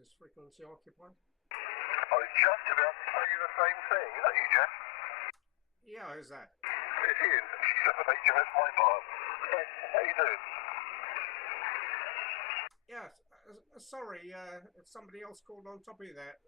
is frequency occupied. I was just about to tell you the same thing. Is that you, Jeff? Yeah, who's that? It's Ian. G7HFS mobile. How you doing? Yes, sorry, somebody else called on top of you there.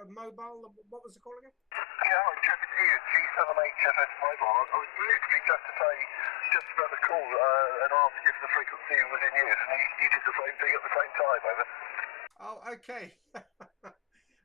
A mobile, what was the call again? Yeah, hi, Jeff, it's Ian. G7HFS mobile. I was literally just to say, just about the call and ask if the frequency was in use, and you did the same thing at the same time, over. Oh, okay.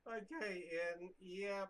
Okay, Ian. Yeah,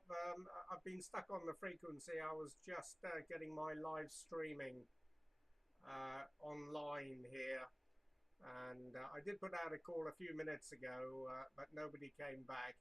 I've been stuck on the frequency. I was just getting my live streaming online here. And I did put out a call a few minutes ago, but nobody came back.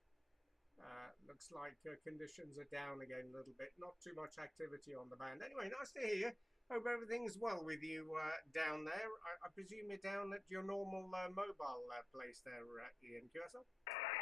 Looks like conditions are down again a little bit. Not too much activity on the band. Anyway, nice to hear you. Hope everything's well with you down there. I presume you're down at your normal mobile place there, Ian QSL?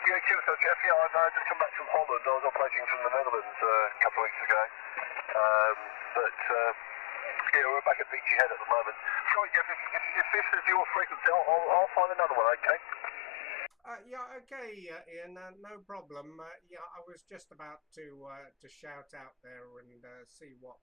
Yeah, QSL, Jeff. Yeah, I've just come back from Holland. I was operating from the Netherlands a couple of weeks ago. Yeah, we're back at Beachy Head at the moment. Sorry, Jeff, if this is your frequency, I'll find another one, okay? Yeah, okay, Ian, no problem. Yeah, I was just about to shout out there and see what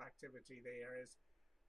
activity there is.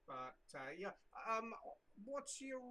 But yeah, what's your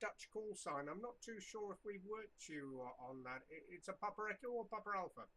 Dutch call sign? I'm not too sure if we've worked you on that. It's a Papa Echo or Papa Alpha?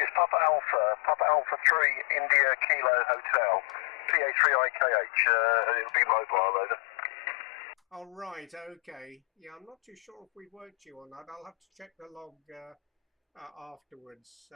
It's Papa Alpha 3, India Kilo Hotel, PA3IKH, and it'll be mobile, over. Oh, right, okay. Yeah, I'm not too sure if we've worked you on that. I'll have to check the log afterwards.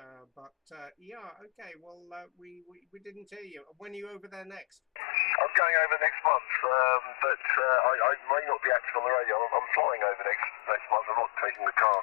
Yeah, okay, well, we didn't hear you. When are you over there next? I'm going over next month, but I may not be active on the radio. I'm flying over next month. I'm not taking the car.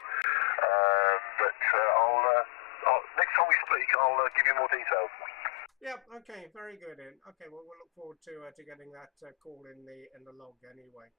Next time we speak, I'll give you more details. Yep. Okay. Very good. Ian. Okay. Well, we'll look forward to getting that call in the log anyway.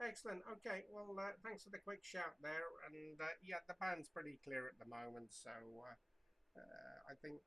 Excellent. Okay. Well, thanks for the quick shout there. And yeah, the band's pretty clear at the moment. So I think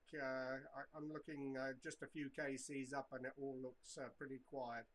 I'm looking just a few KCs up, and it all looks pretty quiet.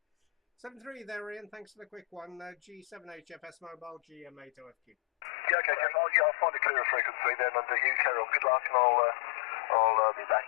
7-3 there, Ian. Thanks for the quick one. G7HFS mobile, GM8OFQ. Yeah. Okay. Jeff. I'll find a clearer frequency then, and you carry on. Good luck, and I'll be back.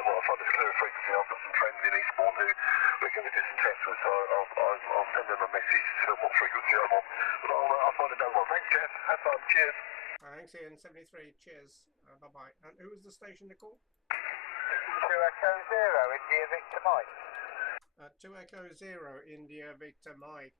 I'll find a clearer frequency. I've got some friends in Eastbourne who we're going to do some tests with, so I'll send them a message to tell what frequency I'm on. But I'll find another one. Thanks, Jeff. Have fun. Cheers. Thanks, Ian. 73. Cheers. Bye-bye. And who was the station to call? 2 Echo 0, India Victor Mike. 2 Echo 0, India Victor Mike.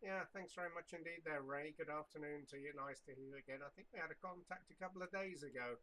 Yeah, thanks very much indeed there, Ray. Good afternoon to you. Nice to hear you again. I think we had a contact a couple of days ago.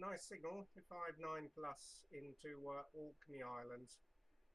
Nice signal, 5.9 plus into Orkney Islands.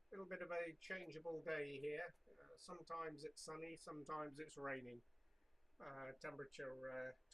A little bit of a changeable day here. Sometimes it's sunny, sometimes it's raining. Temperature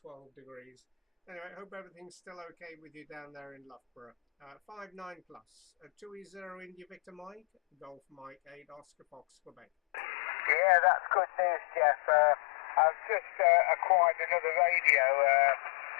12 degrees. Anyway, I hope everything's still okay with you down there in Loughborough. 5.9 plus. 2E0 India Victor Mike, Golf Mike 8 Oscar Fox Quebec. Yeah, that's good news, Jeff. I've just acquired another radio.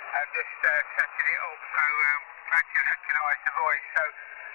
I'm just setting it up so I can recognise the voice. So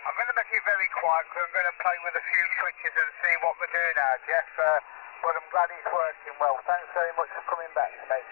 I'm going to make it very quiet because I'm going to play with a few switches and see what we're doing now, Jeff. But I'm glad it's working well. Thanks very much for coming back to me.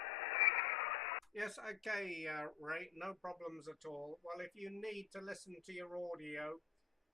Yes, okay, Ray, no problems at all. Well, if you need to listen to your audio,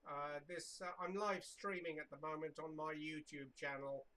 I'm live streaming at the moment on my YouTube channel.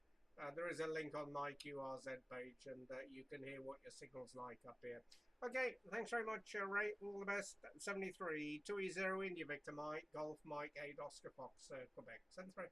There is a link on my QRZ page, and you can hear what your signal's like up here. Okay, thanks very much, Ray. All the best. 73, 2E0 India Victor Mike, Golf Mike 8 Oscar Fox, Quebec. 73. 2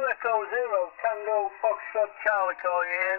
Echo 0, Tango Foxtrot Charlie calling in.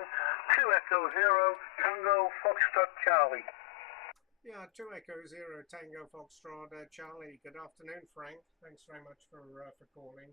2 Echo 0, Tango Foxtrot Charlie. Yeah, 2 Echo 0, Tango Foxtrot Charlie. Good afternoon, Frank. Thanks very much for calling.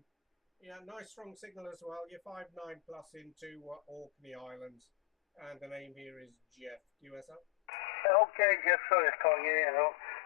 Yeah, nice strong signal as well. You're 5.9 plus into Orkney Islands. And the name here is Jeff. QSL? Okay, Jeff, sorry for calling you in.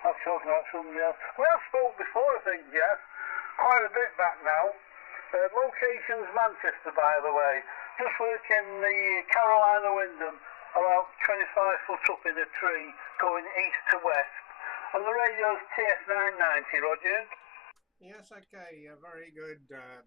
I'm talking about something else. We have spoke before, I think, Jeff. Quite a bit back now. Location's Manchester, by the way. Just working the Carolina Wyndham, about 25 foot up in a tree, going east to west. And the radio's TF990, Roger. Yes, okay, very good there,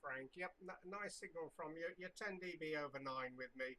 Frank. Yep, nice signal from you. You're 10 dB over 9 with me.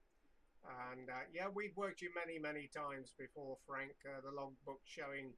And yeah, we've worked you many times before, Frank. The logbook showing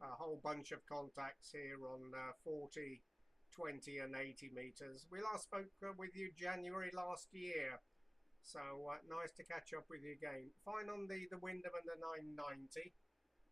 a whole bunch of contacts here on 40, 20 and 80 meters. We last spoke with you January last year. So nice to catch up with you again. Fine on the Wyndham and the 990.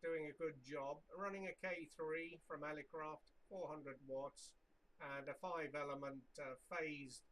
Doing a good job. Running a K3 from Ellicraft, 400 watts. And a 5-element phased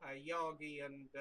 Yagi and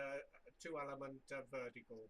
2-element vertical.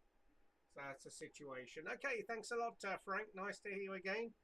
So that's the situation. Okay, thanks a lot, Frank. Nice to hear you again.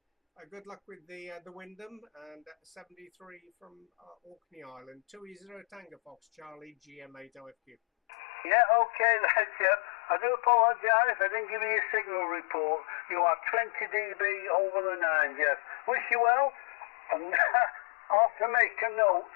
Good luck with the Wyndham and 73 from Orkney Island. 20 Tango Fox Charlie GM8OFQ. Yeah, okay then, Jeff. I do apologise I didn't give you a signal report. You are 20 dB over the 9, Jeff. Wish you well, and I'll have to make a note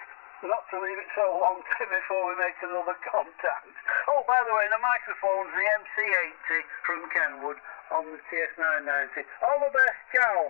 not to leave it so long before we make another contact. Oh, by the way, the microphone's the MC80 from Kenwood on the TS990. All the best, ciao.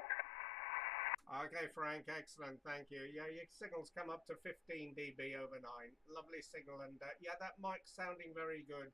Okay, Frank, excellent, thank you. Yeah, your signals come up to 15 dB over 9. Lovely signal, and yeah, that mic's sounding very good.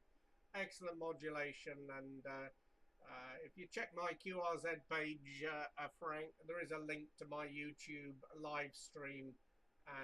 Excellent modulation, and if you check my QRZ page, Frank, there is a link to my YouTube live stream,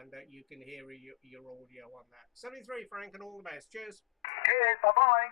and you can hear your audio on that. 73, Frank, and all the best. Cheers. Cheers, bye-bye.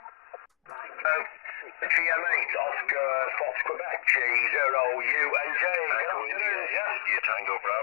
GM8OFQ, Fox Quebec, G0UNJ. Good afternoon, yeah. Tango, bro.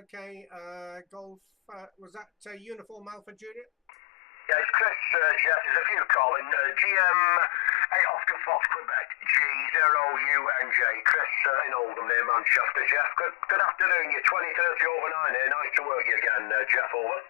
Okay, Golf, was that Uniform Alpha Juliet? Yeah, it's Chris, Jeff, there's a few calling. GM8OFQ, Fox Quebec, G0UNJ. Chris in Oldham near Manchester, Jeff. Good afternoon, you're 20:30 over 9 here. Nice to work you again, Jeff, over.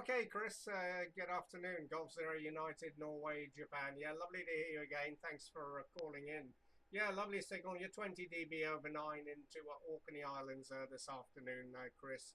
Okay, Chris, good afternoon. Golf Zero United, Norway, Japan. Yeah, lovely to hear you again. Thanks for calling in. Yeah, lovely signal. You're 20 dB over 9 into Orkney Islands this afternoon, Chris.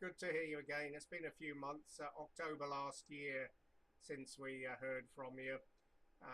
Good to hear you again. It's been a few months, October last year, since we heard from you.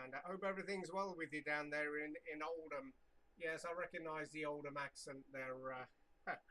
And I hope everything's well with you down there in Oldham. Yes, I recognise the Oldham accent there,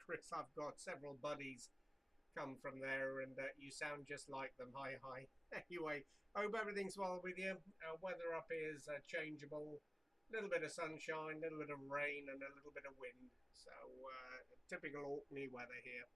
Chris. I've got several buddies come from there, and you sound just like them. Hi. Anyway, hope everything's well with you. Weather up here is changeable. A little bit of sunshine, a little bit of rain, and a little bit of wind. So typical Orkney weather here.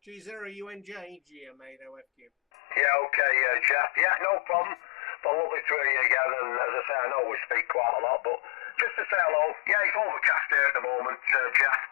G0UNJ, GM8OFQ. Yeah, okay, Jeff. Yeah, no problem. But lovely to hear you again, and as I say, I know we speak quite a lot, but just to say hello. Yeah, it's overcast here at the moment, Jeff.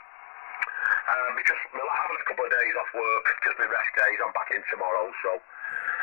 We're having a couple of days off work, just my rest days. I'm back in tomorrow, so.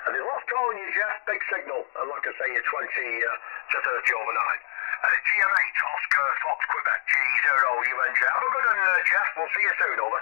And there's lots calling you, Jeff. Big signal. And like I say, you're 20 to 30 over 9. GM8OFQ, Fox Quebec, G0UNJ. Have a good one, Jeff. We'll see you soon, over.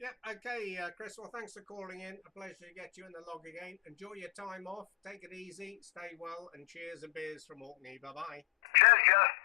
Yeah, okay, Chris. Well, thanks for calling in. A pleasure to get you in the log again. Enjoy your time off. Take it easy. Stay well. And cheers and beers from Orkney. Bye-bye. Cheers, Jeff.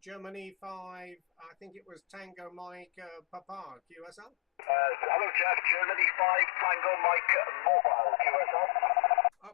Germany 5, I think it was Tango Mike Papa, QSL? Hello, Jeff. Germany 5, Tango Mike Mobile, QSL.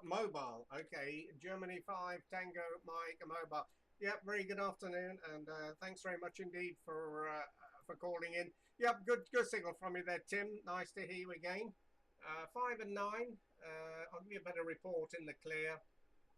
Mobile, okay. Germany 5, Tango Mike Mobile. Yep, very good afternoon, and thanks very much indeed for calling in. Yep, good signal from you there, Tim. Nice to hear you again. 5 and 9, I'll give you a better report in the clear.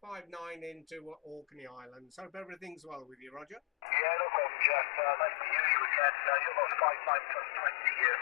5-9 into Orkney Islands. Hope everything's well with you, Roger. Yeah, no problem, Jeff. Nice to hear you again. You're about 5-9 plus 20 years.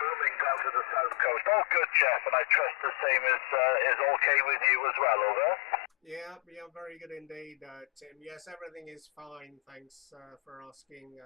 Booming down to the south coast. All good, Jeff, and I trust the same is okay with you as well, over? Yeah, very good indeed, Tim. Yes, everything is fine. Thanks for asking.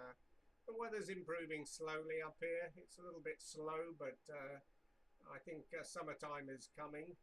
The weather's improving slowly up here. It's a little bit slow, but I think summertime is coming.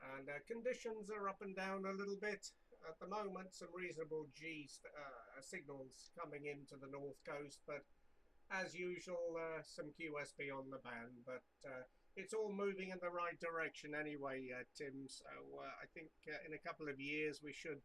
And conditions are up and down a little bit. At the moment, some reasonable signals coming into the north coast, but as usual, some QSB on the band. But it's all moving in the right direction anyway, Tim. So I think in a couple of years we should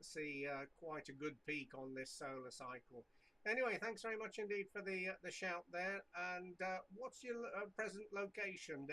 see quite a good peak on this solar cycle. Anyway, thanks very much indeed for the shout there. And what's your present location?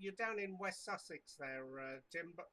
You're down in West Sussex there, Tim, but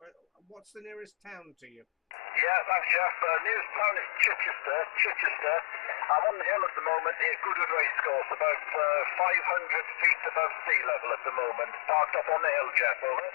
what's the nearest town to you? Yeah, thanks, Jeff. Nearest town is Chichester. I'm on the hill at the moment near Goodwood Racecourse, about 500 feet above sea level at the moment. Parked up on the hill, Jeff, over.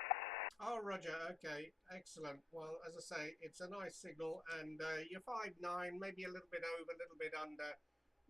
Oh, Roger. Okay, excellent. Well, as I say, it's a nice signal, and you're 5'9", maybe a little bit over, a little bit under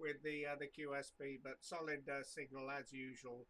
with the QSB, but solid signal as usual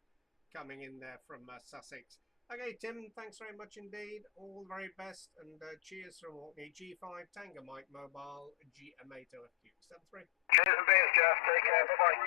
coming in there from Sussex. Okay, Tim, thanks very much indeed. All the very best, and cheers from Orkney. G5 Tango Mike Mobile GM8OFQ 73. Cheers and beers, Jeff. Take care. Bye-bye.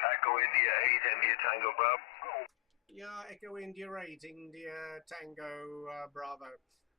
Echo India 8, India Tango Bravo. Yeah, Echo India 8, India Tango Bravo.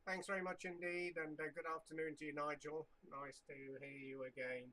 Thanks very much indeed, and good afternoon to you, Nigel. Nice to hear you again.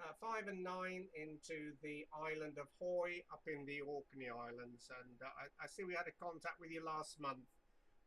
5 and 9 into the island of Hoy up in the Orkney Islands, and I see we had a contact with you last month.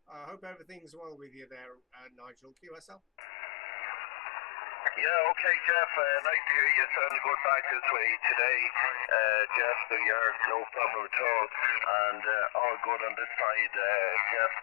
I hope everything's well with you there, Nigel. QSL? Yeah, okay, Jeff. Nice to hear you sounding good back this way today. Jeff, you're no problem at all, and all good on this side. Jeff,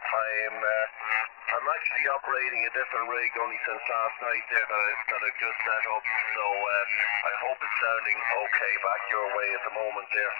I'm actually operating a different rig only since last night there that I've just set up, so I hope it's sounding okay back your way at the moment there.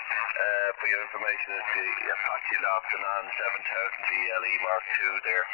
For your information, it's the Apache Lofton on 7000 BLE Mark II there,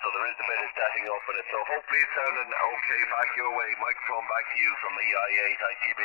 so there is a bit of setting up in it, so hopefully it's sounding okay back your way. Microphone back to you from EI8 ITB.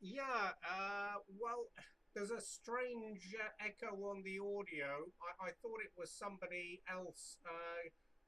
Yeah, well, there's a strange echo on the audio. I thought it was somebody else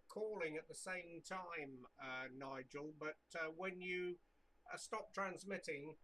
calling at the same time, Nigel, but when you stopped transmitting,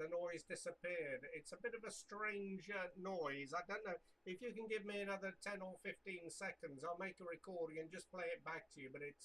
the noise disappeared. It's a bit of a strange noise. I don't know if you can give me another 10 or 15 seconds. I'll make a recording and just play it back to you, but it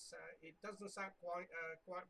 doesn't sound quite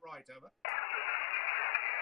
right. Over.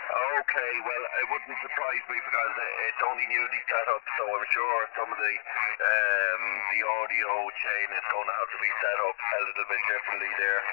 Okay, well, it wouldn't surprise me because it's only newly set up, so I'm sure some of the audio chain is going to have to be set up a little bit differently there.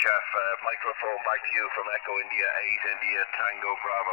Jeff, microphone back to you from Echo India 8, India Tango Bravo.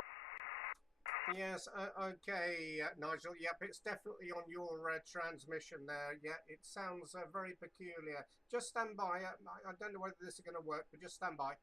Yes, okay, Nigel. Yep, it's definitely on your transmission there. Yeah, it sounds very peculiar. Just stand by. I don't know whether this is going to work, but just stand by.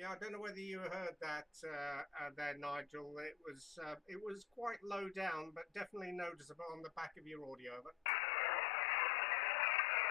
Yeah, I don't know whether you heard that there, Nigel. It was quite low down, but definitely noticeable on the back of your audio. Over.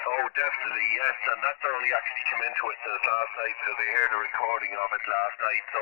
Oh, definitely, yes, and that's only actually come into it since last night because I heard a recording of it last night. So,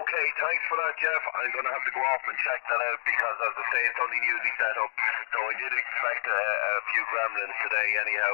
okay, thanks for that, Jeff. I'm going to have to go off and check that out because, as I say, it's only newly set up. So I did expect a few gremlins today anyhow.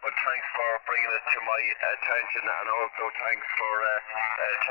But thanks for bringing it to my attention, and also thanks for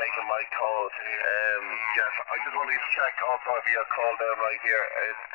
taking my call. Jeff, I just wanted to check also if you call down right here. It's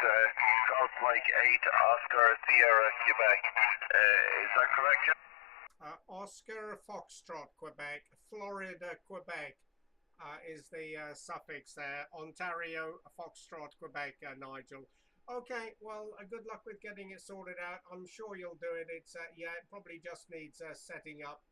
Golf Mike 8 Oscar Sierra Quebec. Is that correct, Jeff? Oscar Foxtrot Quebec, Florida Quebec is the suffix there. Ontario Foxtrot Quebec, Nigel. Okay, well, good luck with getting it sorted out. I'm sure you'll do it. It's yeah, it probably just needs setting up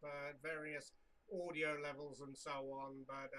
various audio levels and so on. But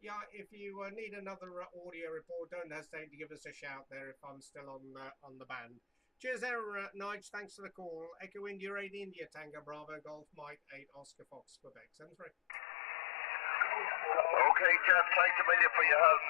yeah, if you need another audio report, don't hesitate to give us a shout there if I'm still on the band. Cheers there, Nige. Thanks for the call. Echo India 8, India Tango Bravo Golf Mike 8 Oscar Fox Quebec. 73. Okay, Jeff, thanks a million for your help.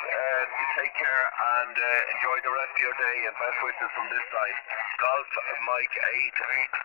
Take care and enjoy the rest of your day, and best wishes from this side. Golf Mike 8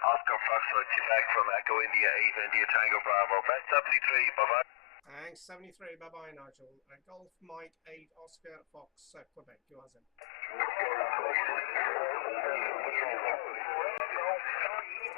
Oscar Foxtrot Quebec from Echo India 8 India Tango Bravo. Best 73. Bye-bye. Thanks, 73. Bye-bye, Nigel. Golf Mike 8 Oscar Fox Quebec. You are in.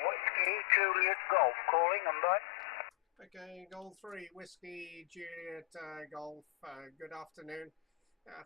Whiskey Juliet Golf calling and back. Okay, Golf 3 Whiskey Juliet Golf. Good afternoon.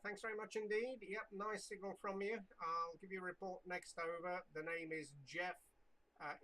Thanks very much indeed. Yep, nice signal from you. I'll give you a report next over. The name is Jeff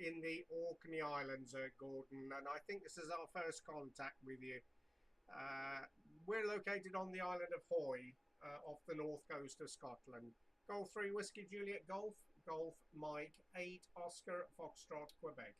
in the Orkney Islands, Gordon, and I think this is our first contact with you. We're located on the island of Hoy, off the north coast of Scotland. Golf 3 Whiskey Juliet Golf, Golf Mike 8 Oscar Foxtrot Quebec.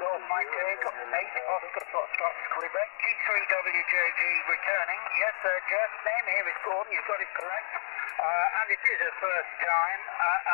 Golf Mike 8 Oscar Foxtrot Quebec G3WJG returning. Yes, Jeff, name here is Gordon, you've got it correct. And it is a first time.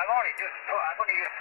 I've only just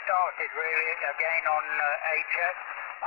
started really again on HS,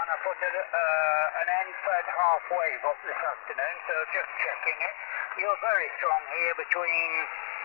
and I put an end fed half wave up this afternoon, so just checking it. You're very strong here between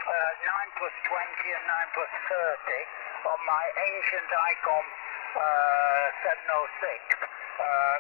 9 plus 20 and 9 plus 30 on my ancient ICOM 706.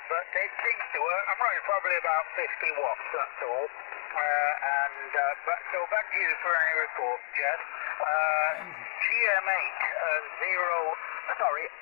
But it seems to work. I'm running probably about 50 watts, that's all. But so back to you for any report, Jeff.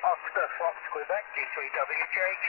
Oscar Fox Quebec G3WJG.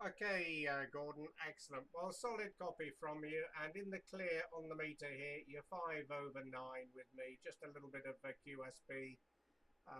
Okay, Gordon, excellent. Well, solid copy from you, and in the clear on the meter here, you're 5/9 with me, just a little bit of QSB,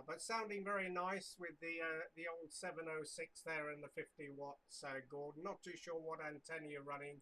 but sounding very nice with the old 706 there and the 50 watts, Gordon. Not too sure what antenna you're running.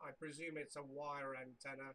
I presume it's a wire antenna.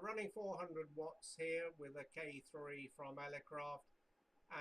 Running 400 watts here with a K3 from Elecraft,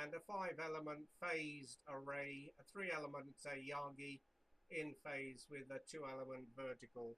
and a 5-element phased array, a 3-element Yagi in phase with a 2-element vertical.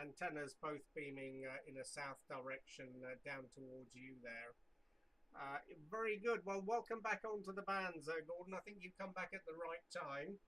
Antennas both beaming in a south direction down towards you there. Very good. Well, welcome back onto the bands, Gordon. I think you've come back at the right time.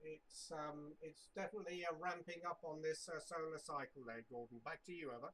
It's definitely ramping up on this solar cycle there, Gordon. Back to you, over.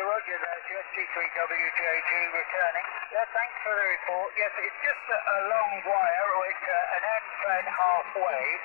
Roger, there's your G3WJG returning. Yeah, thanks for the report. Yes, it's just a long wire, which an end-fed half wave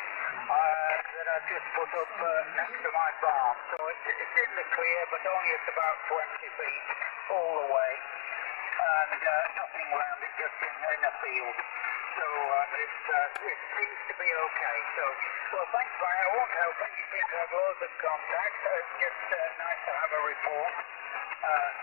that I've just put up next to my barn. So it's in the clear, but only at about 20 feet all the way. And nothing around it, just in a field. So it seems to be okay. So, well, thanks, Brian. I won't help it. You seem to have loads of contacts. It's just nice to have a report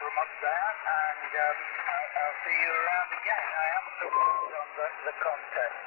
from up there. And I'll see you around again. I am surprised on the contest.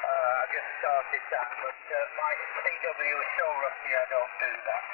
I just started that, but my CW is so rusty I don't do that.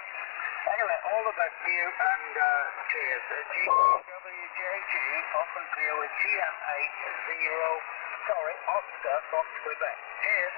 Anyway, all the best to you, and cheers. GWJG, often clear with GM8OFQ. Oscar Fox Quebec. Cheers.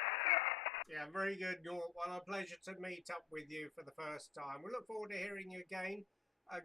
Yeah, very good, Gordon. Well, a pleasure to meet up with you for the first time. We look forward to hearing you again.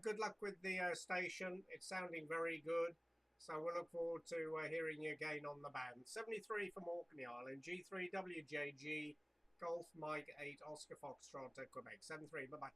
Good luck with the station. It's sounding very good. So we'll look forward to hearing you again on the band. 73 from Orkney Island, G3WJG, Golf Mike 8, Oscar Foxtrot, Quebec. 73, bye-bye.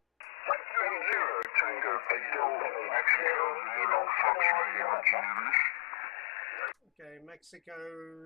Okay, Mexico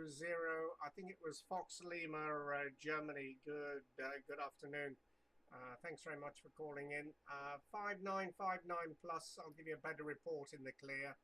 0. I think it was Fox Lima, Germany. Good afternoon. Thanks very much for calling in. 5959 plus. I'll give you a better report in the clear.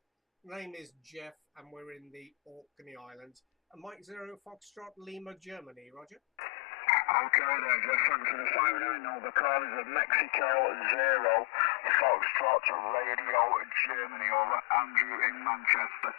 Name is Jeff, and we're in the Orkney Islands. Mike 0, Foxtrot Lima, Germany. Roger. Okay there, Jeff. Thanks for the 590. The call is of Mexico 0, Foxtrot Radio, Germany. Over. Andrew in Manchester.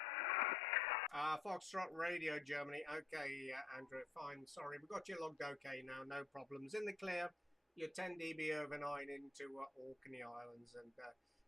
Foxtrot Radio, Germany. Okay, Andrew, fine. Sorry, we got you logged okay now. No problems. In the clear, you're 10 dB over 9 into Orkney Islands. And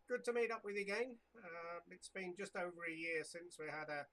good to meet up with you again. It's been just over a year since we had a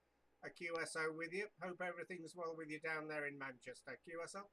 QSO with you. Hope everything's well with you down there in Manchester. QSO?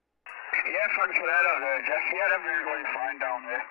Yeah, thanks for that, Jeff. Yeah, everything's going fine down there.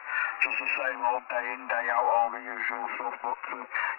Just the same old day in, day out, all the usual stuff. But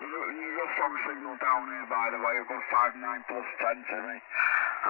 you got strong signal down here, by the way. I've got 59 plus 10 to me.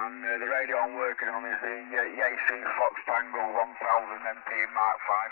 And the radio I'm working on is the Yaesu Fox Tango 1000 MP Mark 5.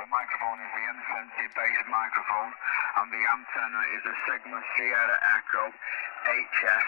The microphone is the N70 bass microphone, and the antenna is a Sigma Sierra Echo HF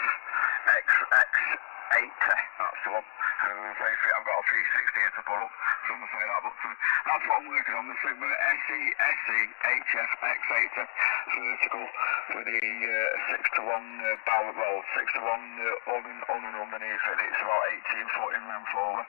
XX80. That's the one. I've got a 360 here to pull up. So I'm going to say that, but that's what I'm working on. The Sigma SE HF X80 vertical with the 6-to-1 barrel roll, 6-to-1 oven underneath it. It's about 18 foot in length over.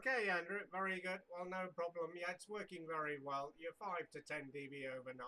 Okay, Andrew, very good. Well, no problem. Yeah, it's working very well. You're 5 to 10 dB over 9.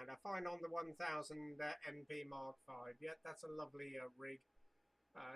And I find on the 1000 MP Mark 5. Yeah, that's a lovely rig.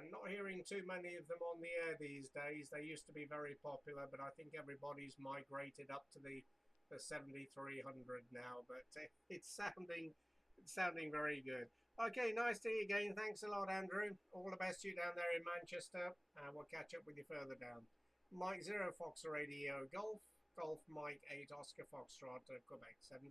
Not hearing too many of them on the air these days. They used to be very popular, but I think everybody's migrated up to the 7300 now. But it's sounding very good. Okay, nice to see you again. Thanks a lot, Andrew. All the best to you down there in Manchester. We'll catch up with you further down. Mike 0 Fox Radio Golf. Golf Mike 8 Oscar Foxtrot Quebec 73.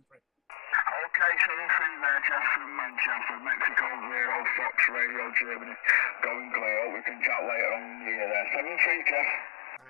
Okay, so this is Jeff from Manchester, Mexico, 0 Fox Radio Germany. Going clear. We can chat later on in the year there. 73, Jeff.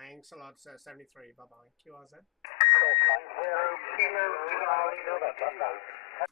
Thanks a lot, sir. 73. Bye bye. QRZ.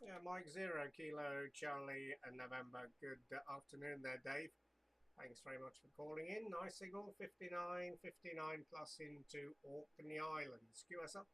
Yeah, Mike 0 Kilo Charlie and November. Good afternoon there, Dave. Thanks very much for calling in. Nice signal. 59 plus into Orkney Islands. QS up.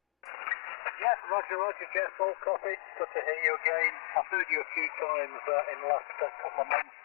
Yes, Roger, Jeff, all copy. Good to hear you again. I've heard you a few times in the last couple of months.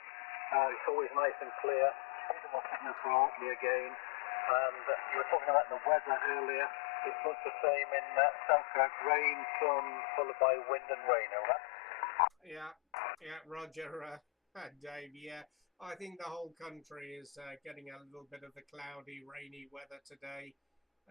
It's always nice and clear. What's signal for Orkney again. And you were talking about the weather earlier. It's much the same in Selkirk. Rain, sun, followed by wind and rain, alright? Yeah, Roger, Dave, yeah. I think the whole country is getting a little bit of the cloudy, rainy weather today.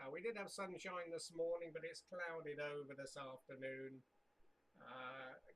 We did have sunshine this morning, but it's clouded over this afternoon.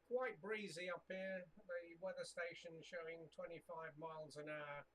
Quite breezy up here. The weather station showing 25 miles an hour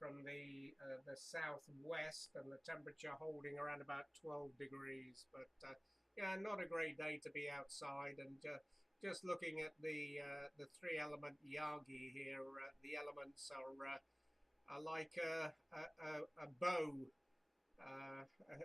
from the southwest, and the temperature holding around about 12 degrees. But yeah, not a great day to be outside. And just looking at the three-element Yagi here, the elements are like a bow.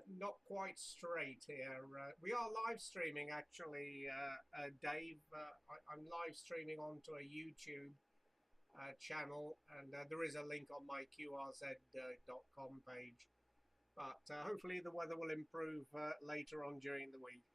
Not quite straight here. We are live streaming actually, Dave. I'm live streaming onto a YouTube channel, and there is a link on my QRZ.com page. But hopefully the weather will improve later on during the week.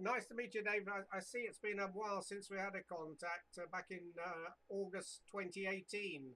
Nice to meet you, Dave. I see it's been a while since we had a contact. Back in August 2018,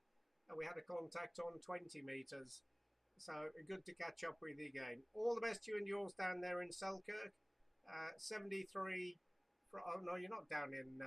we had a contact on 20 meters. So good to catch up with you again. All the best to you and yours down there in Selkirk. 73. Oh no, you're not down in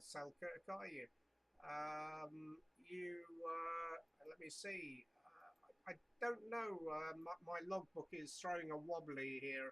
Selkirk, are you? Let me see. I don't know. My logbook is throwing a wobbly here.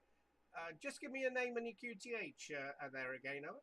Just give me a name and your QTH there again, over.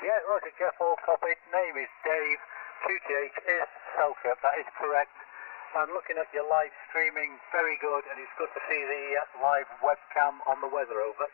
Yeah, Roger, Jeff, all copied. Name is Dave. QTH is Selkirk. That is correct. I'm looking at your live streaming, very good, and it's good to see the live webcam on the weather, over.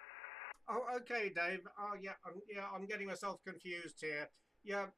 Oh, okay, Dave. Oh, yeah, I'm getting myself confused here. Yeah,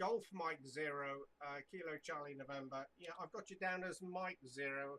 Golf Mike 0, Kilo Charlie November. Yeah, I've got you down as Mike 0,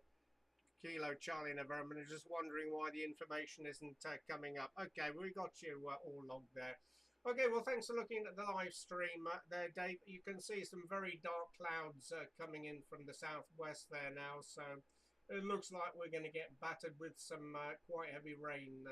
Kilo Charlie November, and I'm just wondering why the information isn't coming up. Okay, we got you all logged there. Okay, well, thanks for looking at the live stream there, Dave. You can see some very dark clouds coming in from the southwest there now, so it looks like we're going to get battered with some quite heavy rain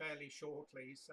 fairly shortly, so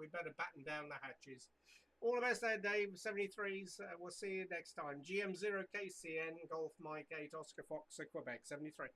we better batten down the hatches. All the best there, Dave. 73s. We'll see you next time. GM0 KCN, Golf Mike 8, Oscar Fox, Quebec, 73.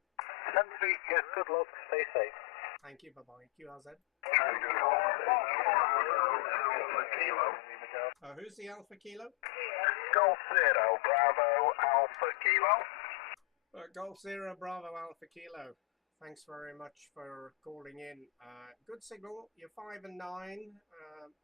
73, yes, good luck. Stay safe. Thank you. Bye-bye. QRZ. Who's the Alpha Kilo? Golf 0, Bravo, Alpha Kilo. Golf 0, Bravo, Alpha Kilo. Thanks very much for calling in. Good signal. You're 5 and 9.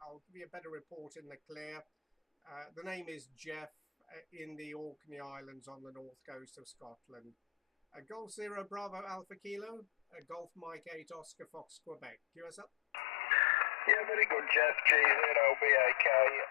I'll give you a better report in the clear. The name is Jeff in the Orkney Islands on the north coast of Scotland. Golf 0, Bravo, Alpha Kilo. Golf Mike 8, Oscar Fox, Quebec. QS up. Yeah, very good, Jeff. G0BAK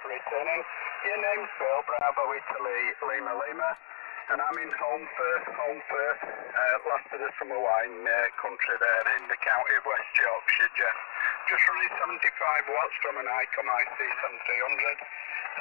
returning. Your name's Bill, Bravo, Italy, Lima. And I'm in home first. Last of the summer wine country there in the county of West Yorkshire, Jeff. Just running 75 watts from an Icon IC7300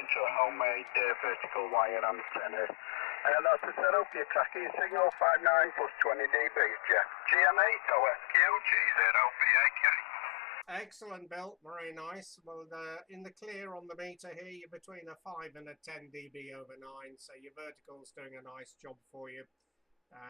into a homemade vertical wire antenna. That's the setup. Your tracking signal 59 plus 20 dB, Jeff. GM8OFQ, G0BAK. Excellent, Bill. Very nice. Well, in the clear on the meter here, you're between a 5 and a 10 dB over 9, so your vertical's doing a nice job for you.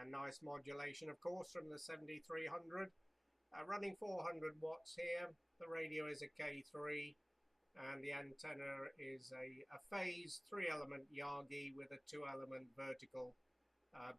Nice modulation, of course, from the 7300. Running 400 watts here. The radio is a K3, and the antenna is a phase 3-element Yagi with a 2-element vertical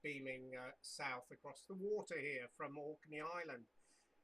beaming south across the water here from Orkney Island.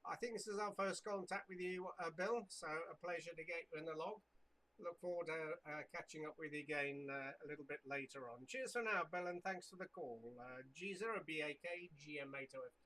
I think this is our first contact with you, Bill, so a pleasure to get you in the log. Look forward to catching up with you again a little bit later on. Cheers for now, Bill, and thanks for the call. G0BAK, GM8OFQ.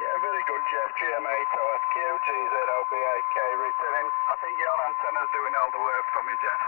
Yeah, very good, Jeff. GM8OFQ, G0BAK returning. I think your antenna's doing all the work for me, Jeff.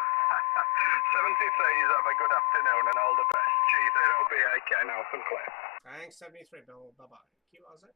73s, have a good afternoon and all the best. G0BAK, now from Claire. Thanks, 73, Bill. Bye-bye. QRZ.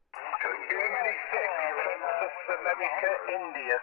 Germany 6, Princess America, India.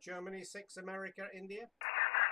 Germany 6, America, India.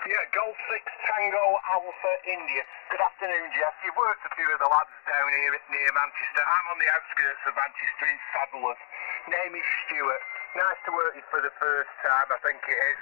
Yeah, Golf 6 Tango Alpha India. Good afternoon, Jeff. You've worked a few of the lads down here near Manchester. I'm on the outskirts of Manchester in Saddleworth. Name is Stuart. Nice to work with you for the first time, I think it is.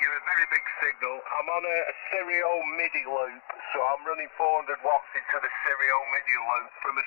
You're a very big signal. I'm on a stereo MIDI loop, so I'm running 400 watts into the stereo MIDI loop from a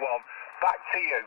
7851. Back to you.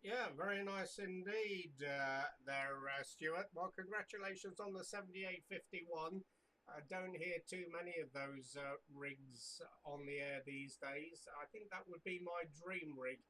Yeah, very nice indeed there, Stuart. Well, congratulations on the 7851. Don't hear too many of those rigs on the air these days. I think that would be my dream rig.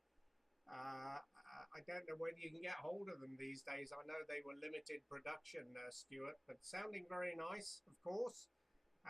I don't know whether you can get hold of them these days. I know they were limited production, Stuart, but sounding very nice, of course,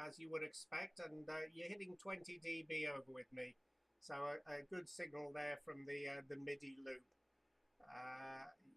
as you would expect. And you're hitting 20 dB over with me. So a good signal there from the MIDI loop.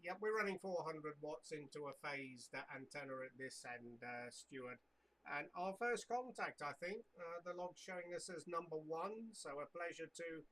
Yep, we're running 400 watts into a phased antenna at this end, Stuart. And our first contact, I think, the log showing us as number 1. So a pleasure to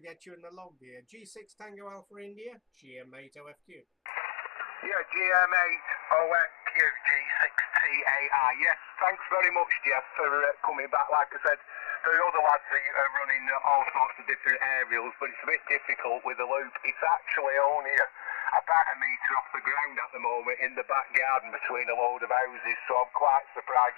get you in the log here. G6 Tango Alpha India, GM8OFQ. Yeah, GM8OFQ, G6TAI. Yes, thanks very much, Jeff, for coming back. Like I said, there are other lads that are running all sorts of different aerials, but it's a bit difficult with the loop. It's actually only about a metre off the ground at the moment in the back garden between a load of houses, so I'm quite surprised.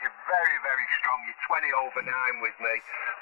You're very, very strong. You're 20 over 9 with me,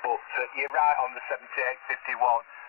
but you're right on the 7851.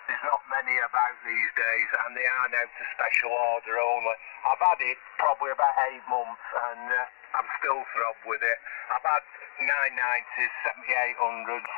There's not many about these days, and they are now to special order only. I've had it probably about 8 months, and I'm still throbbed with it. I've had 990s, 7800s,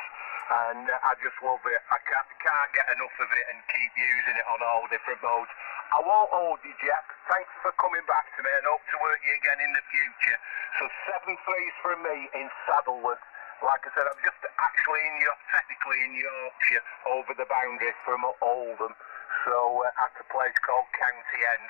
and I just love it. I can't get enough of it and keep using it on all different modes. I won't hold you, Jeff. Thanks for coming back to me, and hope to work you again in the future. So 7-3s from me in Saddleworth. Like I said, I'm just actually technically in Yorkshire, over the boundary from Oldham. So at a place called County End.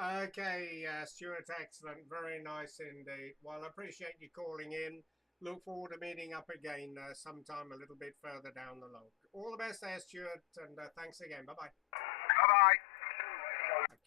7-3. Okay, Stuart, excellent. Very nice indeed. Well, I appreciate you calling in. Look forward to meeting up again sometime a little bit further down the log. All the best there, Stuart, and thanks again. Bye-bye. Bye-bye.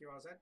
QRZ.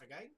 Again.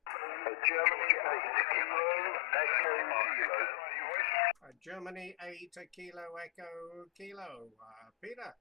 Germany 8 Kilo Echo Kilo. Peter.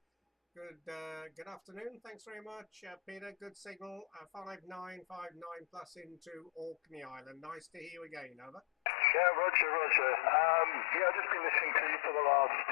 Good afternoon. Thanks very much, Peter. Good signal. 5959 plus into Orkney Island. Nice to hear you again. Over. Yeah, Roger. Yeah, I've just been listening to you for the last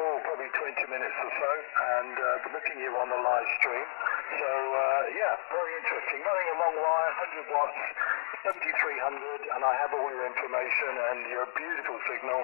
probably 20 minutes or so, and looking at you on the live stream. So yeah, very interesting. Running a long wire, 100 watts, 7300, and I have all your information and your beautiful signal.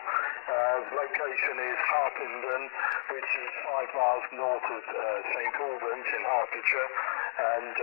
Location is Harpenden, which is 5 miles north of St Albans in Hertfordshire. And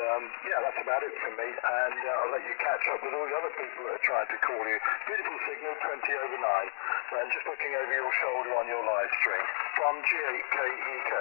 yeah, that's about it from me. And I'll let you catch up with all the other people that are trying to call you. Beautiful signal, 20 over 9. And just looking over your shoulder on your live stream from G8KEK.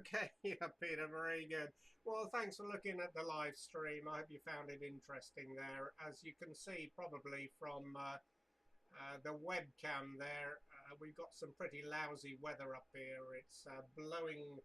Okay, yeah, Peter, very good. Well, thanks for looking at the live stream. I hope you found it interesting there. As you can see, probably from the webcam there, we've got some pretty lousy weather up here. It's blowing,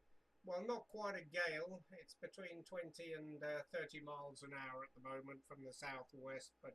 well, not quite a gale. It's between 20 and 30 miles an hour at the moment from the southwest, but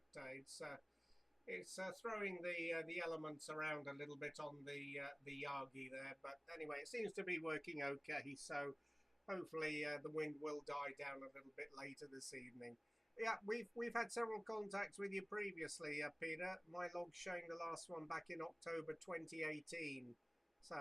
it's throwing the elements around a little bit on the Yagi there. But anyway, it seems to be working okay. So hopefully the wind will die down a little bit later this evening. Yeah, we've had several contacts with you previously, Peter. My log's showing the last one back in October 2018. So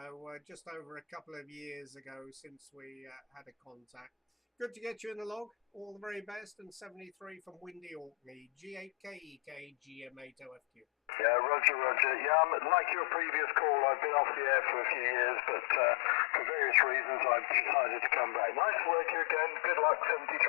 just over a couple of years ago since we had a contact. Good to get you in the log. All the very best. And 73 from Windy Orkney. G8KEK GM8OFQ. Yeah, Roger, Roger. Yeah, like your previous call, I've been off the air for a few years, but for various reasons I've decided to come back. Nice to work you again. Good luck, 73.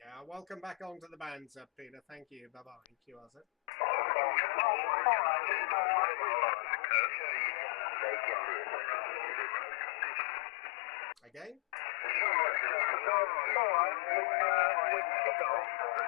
Yeah, welcome back onto the band, Sir Peter. Thank you. Bye-bye. QRZ. Again?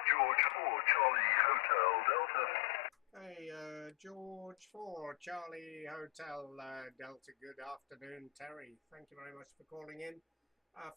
George 4, Charlie Hotel, Delta. Hey, George 4, Charlie Hotel, Delta. Good afternoon, Terry. Thank you very much for calling in.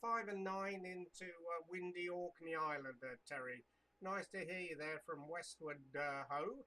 5 and 9 into windy Orkney Island, Terry. Nice to hear you there from Westward Ho.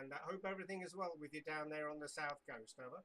And I hope everything is well with you down there on the south coast, over.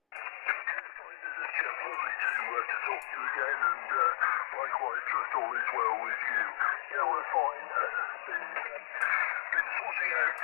To talk to you again, and likewise, trust all is well with you. Yeah, we're fine. Been sorting out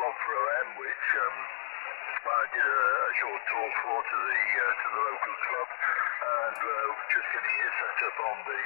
log pro-am, which I did a short talk for to the local club, and just getting it set up on the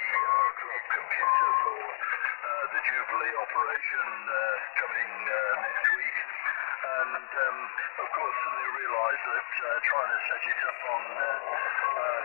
club computer for the Jubilee operation coming next week. And of course, they realised that trying to set it up on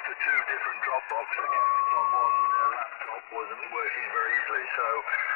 for two different Dropbox accounts on one laptop wasn't working very easily, so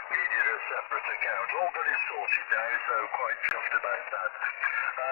needed a separate account. All got it sorted now, so quite chuffed about that.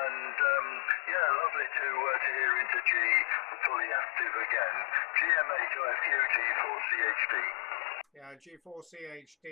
And yeah, lovely to hear into G fully active again. GM8OFQ G4CHD. Yeah, G4CHD,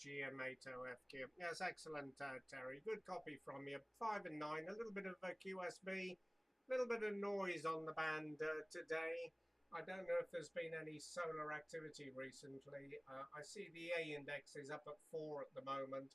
GM8OFQ. Yes, excellent, Terry. Good copy from you. 5 and 9, a little bit of QSB, a little bit of noise on the band today. I don't know if there's been any solar activity recently. I see the A index is up at 4 at the moment,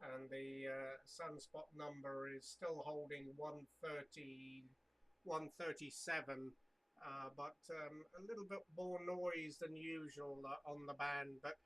and the sunspot number is still holding 130, 137. But a little bit more noise than usual on the band, but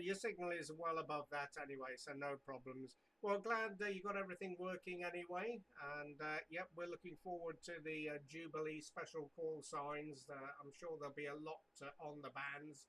your signal is well above that anyway, so no problems. Well, glad you got everything working anyway, and yep, we're looking forward to the Jubilee special call signs. I'm sure there'll be a lot on the bands,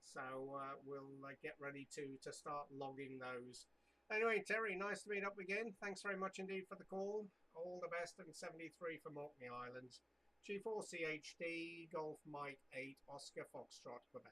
so we'll get ready to start logging those. Anyway, Terry, nice to meet up again. Thanks very much indeed for the call. All the best, and 73 from Orkney Islands. G4CHD, Golf Mike 8, Oscar Foxtrot, Quebec.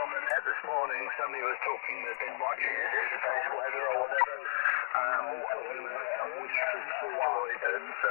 On the net this morning, somebody was talking, they've been watching yesterday's weather or whatever, which is destroyed, and so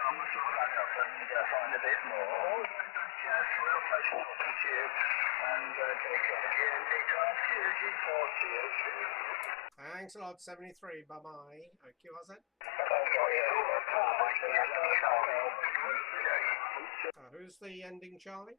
I'm going to look that up and find a bit more. Yes, real pleasure talking to you, and take care. G4CHD. Thanks a lot, 73. Bye-bye. QRZ. Who's the ending, Charlie?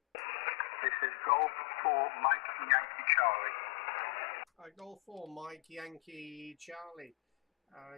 This is Golf 4 Mike Yankee Charlie. Golf 4 Mike Yankee Charlie.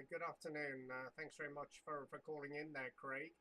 Good afternoon. Thanks very much for calling in there, Craig.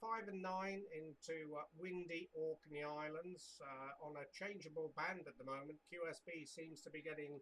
5 and 9 into windy Orkney Islands on a changeable band at the moment. QSB seems to be getting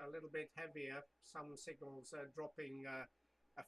a little bit heavier, some signals dropping a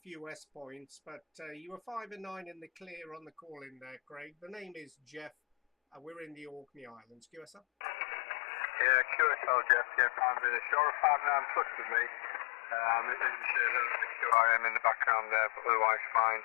few S points, but you were 5 and 9 in the clear on the call in there, Craig. The name is Jeff. We're in the Orkney Islands. QSL? Yeah, QSL, Jeff. Yeah, I'm in the shore of 5 9 plus with me. It didn't say a little bit QRM in the background there, but otherwise fine.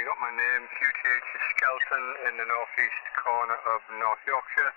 You got my name, QTH is Skelton in the northeast corner of North Yorkshire.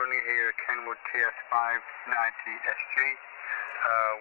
Running here at Kenwood TS590SG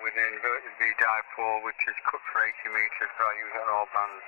with an inverted V dipole which is cut for 80 metres, values at all bands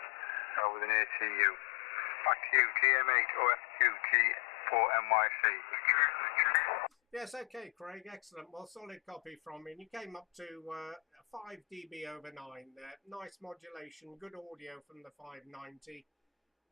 with an ATU. Back to you, GM8OFQ T4NYC. Yes, okay, Craig, excellent. Well, solid copy from you. And you came up to 5 dB over 9 there. Nice modulation, good audio from the 590.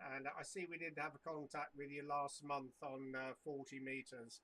And I see we did have contact with you last month on 40 metres.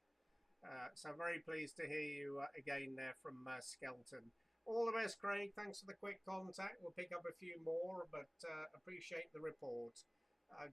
So very pleased to hear you again there from Skelton. All the best, Craig. Thanks for the quick contact. We'll pick up a few more, but appreciate the report.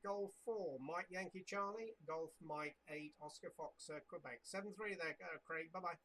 Golf 4, Mike Yankee Charlie. Golf Mike 8, Oscar Fox, Quebec. 7-3 there, Craig. Bye-bye.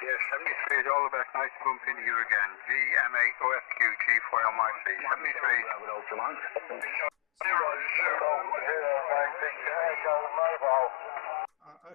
Yes, 73 is all the best. Nice to bump into you again. GM8OFQ T4NYC. 73.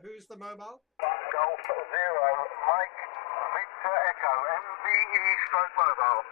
Who's the mobile? Golf 0, Mike Victor Echo, MVE stroke mobile.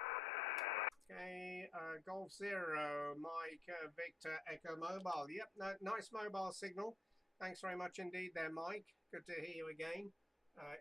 Okay, Golf 0, Mike Victor Echo Mobile. Yep, no, nice mobile signal. Thanks very much indeed there, Mike. Good to hear you again.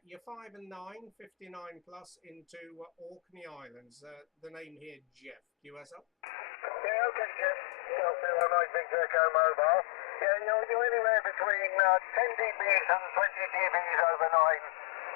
You're 5 and 9, 59 plus into Orkney Islands. The name here, Jeff. QSL? Yeah, okay, Jeff. Golf 0, Mike Victor Echo Mobile. Yeah, you're anywhere between 10 dBs and 20 dBs over 9,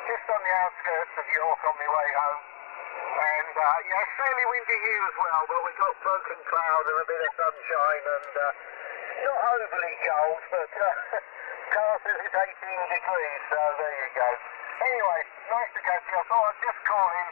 just on the outskirts of York on my way home. And yeah, it's fairly windy here as well, but we've got broken cloud and a bit of sunshine, and not overly cold, but car says it's 18 degrees, so there you go. Anyway, nice to catch you. I thought I'd just call in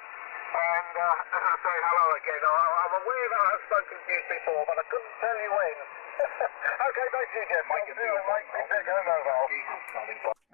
and say hello again. I'm aware that I've spoken to you before, but I couldn't tell you when. Okay, thank you, Jeff.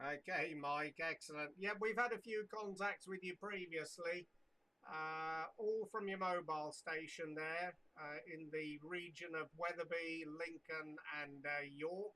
Okay, Mike, excellent. Yeah, we've had a few contacts with you previously. All from your mobile station there in the region of Wetherby, Lincoln and York.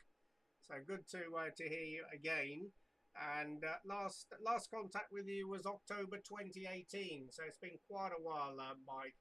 So good to hear you again. And last contact with you was October 2018. So it's been quite a while, Mike.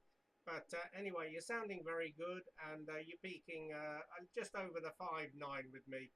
But anyway, you're sounding very good, and you're peaking just over the 5.9 with me.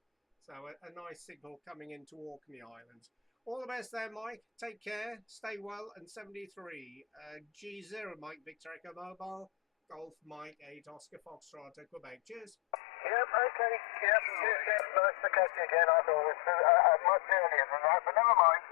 So a nice signal coming into Orkney Islands. All the best there, Mike. Take care. Stay well. And 73. G0, Mike Victor Echo Mobile. Golf Mike 8 Oscar Foxtrot Quebec. Cheers. Yep, okay. Yep, nice to catch you again. I thought it was much earlier than that, but never mind.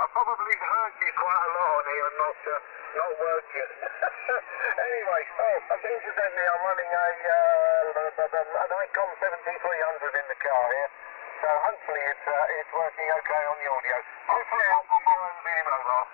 I probably heard you quite a lot on here and not worked yet. Anyway, incidentally, I'm running an Icon 7300 in the car here. So hopefully it's working okay on the audio. Hopefully it will go and be mobile.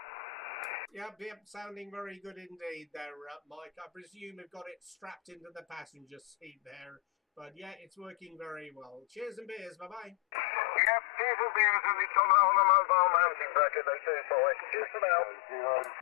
Yep, sounding very good indeed there, Mike. I presume you've got it strapped into the passenger seat there. But yeah, it's working very well. Cheers and beers, bye-bye. Yep, cheers and beers, and it's on a mobile mounting bracket, they do for it. Cheers for now.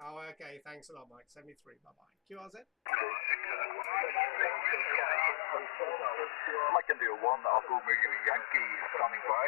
Oh, okay, thanks a lot, Mike. 73, bye-bye. QRZ? Mike India 1, Alpha Romeo Yankee, standing by.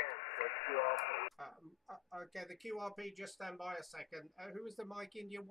Okay, the QRP, just stand by a second. Who is the Mike India 1?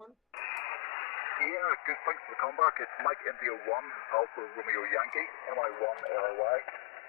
Yeah, good, thanks for the comeback. It's Mike India 1, Alpha Romeo Yankee, MI1 LY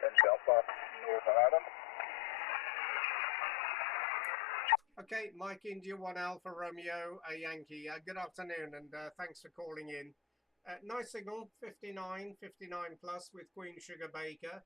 in Belfast, Northern Ireland. Okay, Mike India 1 Alpha Romeo Yankee. Good afternoon, and thanks for calling in. Nice signal, 59 plus with Queen Sugar Baker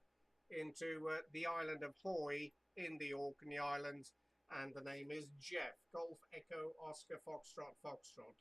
into the island of Hoy in the Orkney Islands, and the name is Jeff. Golf Echo Oscar Foxtrot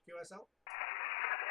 QSL?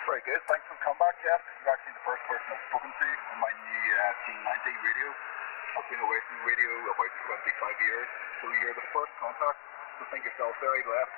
Very good, thanks for the comeback, Jeff. You're actually the first person I've spoken to on my new T90 radio. I've been away from radio about 25 years, so you're the first contact, so think yourself very blessed.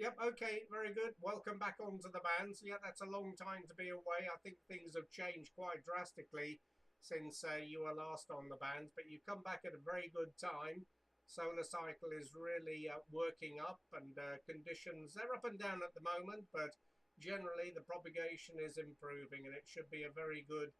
Yep, okay, very good. Welcome back onto the bands. Yeah, that's a long time to be away. I think things have changed quite drastically since you were last on the bands, but you come back at a very good time. Solar cycle is really working up, and conditions, they're up and down at the moment, but generally the propagation is improving, and it should be a very good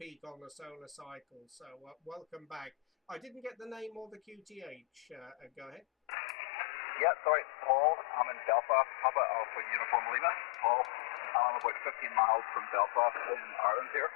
peak on the solar cycle. So welcome back. I didn't get the name or the QTH. Go ahead. Yeah, sorry, Paul. I'm in Belfast, Papa Alpha Uniform Lima. Paul, I'm about 15 miles from Belfast in Ireland here.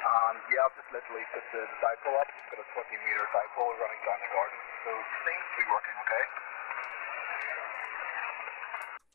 And yeah, I've just literally put the dipole up. Got a 20-meter dipole running down the garden. So it seems to be working okay.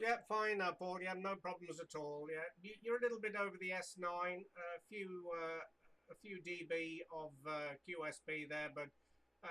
Yeah, fine, Paul. Yeah, no problems at all. Yeah, you're a little bit over the S9. A few dB of QSB there, but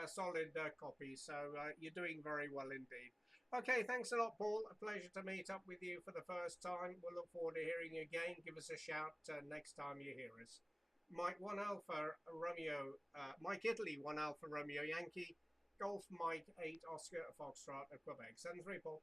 solid copy. So you're doing very well indeed. Okay, thanks a lot, Paul. A pleasure to meet up with you for the first time. We'll look forward to hearing you again. Give us a shout next time you hear us. Mike 1 Alpha Romeo, Mike Italy 1 Alpha Romeo Yankee, Golf Mike 8 Oscar Foxtrot at Quebec. 73, Paul.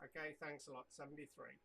Okay, thanks a lot. 73.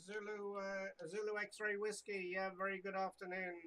Zulu X-Ray Whiskey. Yeah, very good afternoon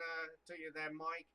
to you there, Mike.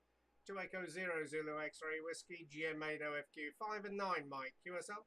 2 Echo 0 Zulu X-Ray Whiskey, GM8OFQ. 5 and 9, Mike. QSL?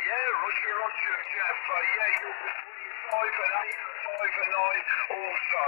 Yeah, Roger, Jeff. Yeah, you're between 5 and also.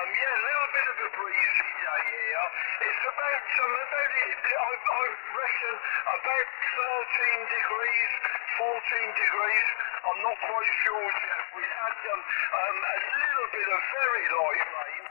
Yeah, a little bit of a breezy day here. It's about I reckon about 13 degrees, 14 degrees. I'm not quite sure, Jeff. We had a little bit of very light rain,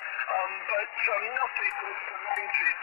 but nothing that cemented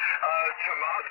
too much.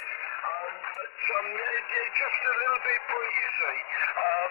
Just a little bit breezy.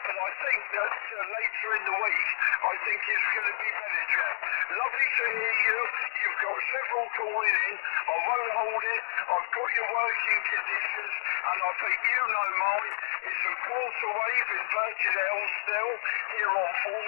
But I think that later in the week, I think it's going to be better, Jeff. Lovely to hear you. You've got several calling in. I won't hold it. I've got your working conditions, and I think you know mine. It's a quarter wave inverted L still here on 40.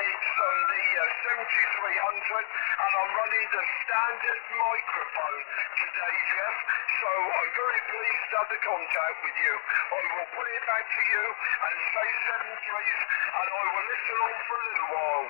It's the 7300, and I'm running the standard microphone today, Jeff. So I'm very pleased to have the contact with you. I will put it back to you and say 7-3s, and I will listen on for a little while.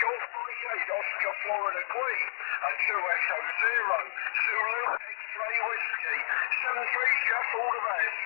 Golf Mike 8 Oscar Florida Queen at 2 Echo 0 Zulu X-Ray Whiskey. 7-3s, Jeff, all the best.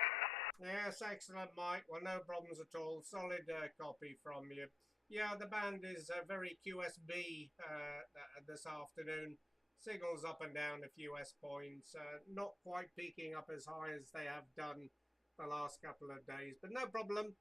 Yes, excellent, Mike. Well, no problems at all. Solid copy from you. Yeah, the band is very QSB this afternoon. Signals up and down a few S points. Not quite peaking up as high as they have done the last couple of days, but no problem.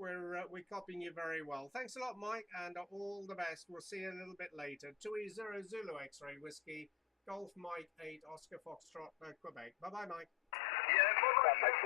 We're copying you very well. Thanks a lot, Mike, and all the best. We'll see you a little bit later. 2E0 Zulu X-Ray Whiskey, Golf Mike 8 Oscar Foxtrot, Quebec. Bye-bye, Mike. Yeah, bye-bye.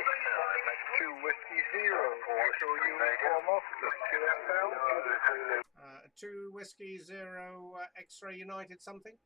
2 Whiskey 0, Echo Uniform Officer, 2 Whiskey 0 X-Ray United something? 2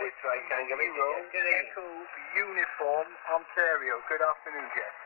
Whiskey 0, Echo Uniform Ontario. Good afternoon, Jeff.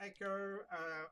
Echo,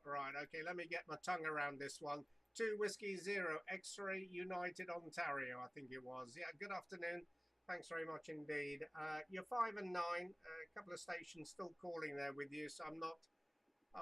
right, okay, let me get my tongue around this one. 2 Whiskey 0 X-Ray United Ontario, I think it was. Yeah, good afternoon. Thanks very much indeed. You're 5 and 9, a couple of stations still calling there with you, so I'm not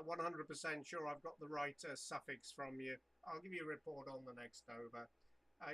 100% sure I've got the right suffix from you. I'll give you a report on the next over.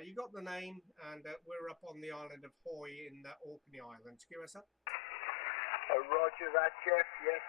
You got the name, and we're up on the island of Hoy in the Orkney Islands. QSL? Roger that, Jeff, yes.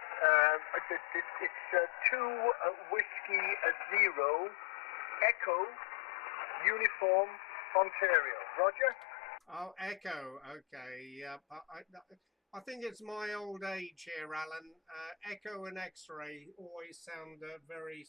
It's 2 Whiskey 0, Echo Uniform Ontario. Roger? Oh, Echo. Okay. Yeah. I think it's my old age here, Alan. Echo and X-ray always sound very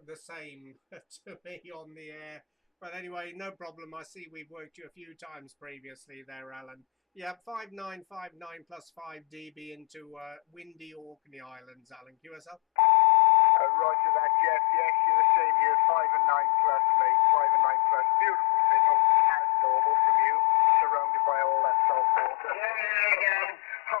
the same to me on the air. But anyway, no problem. I see we've worked you a few times previously there, Alan. Yeah, 5959 plus 5 dB into windy Orkney Islands, Alan. QSL? Roger that, Jeff. Yes, you're the same. You're 5 and 9 plus, mate. 5 and 9 plus. Beautiful signal, as normal from you, surrounded by all that salt water. Yeah. All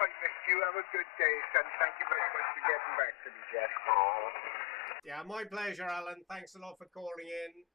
right, mate. You have a good day, son. Thank you very much for getting back to me, Jeff. Yeah, my pleasure, Alan. Thanks a lot for calling in.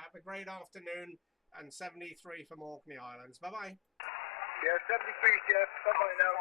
Have a great afternoon, and 73 from Orkney Islands. Bye-bye. Yeah, 73, Jeff. Bye-bye now.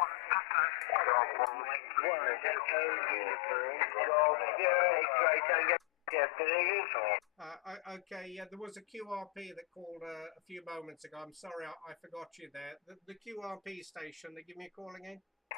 Okay, yeah, there was a QRP that called a few moments ago. I'm sorry, I forgot you there. The QRP station, they give me a call again? 6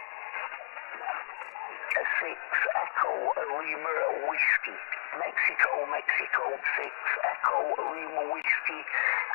Echo Lima Whiskey. Mexico 6 Echo Lima Whiskey.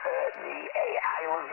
The island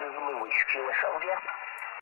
of Lewis. QSL, Jeff?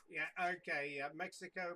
Yeah, okay. Mexico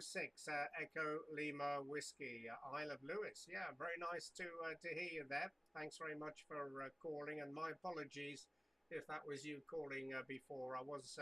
6 Echo Lima Whiskey, Isle of Lewis. Yeah, very nice to hear you there. Thanks very much for calling, and my apologies if that was you calling before. I was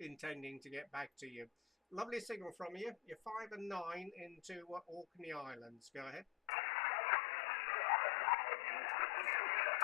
intending to get back to you. Lovely signal from you. You're 5 and 9 into Orkney Islands. Go ahead.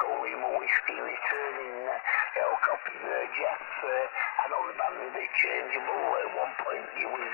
Lima Whiskey returning copy there, Jeff. And on the band changeable. At one point you was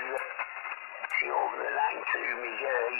over the 9 to me.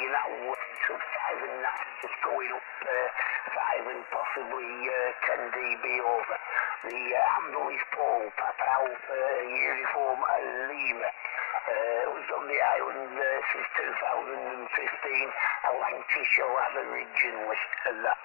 You're now to 5 and 9, just going up 5 and possibly 10 dB over. The handle is Paul Papa Alpha Uniform Lima. Was on the island since 2015. A Lancashire lad originally. That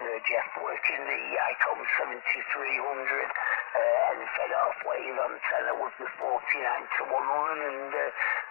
Jeff working the ICOM 7300 and fed off wave antenna with the 49 to 1 run, and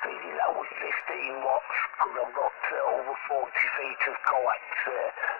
feeding that with 15 watts, because I've got over 40 feet of coax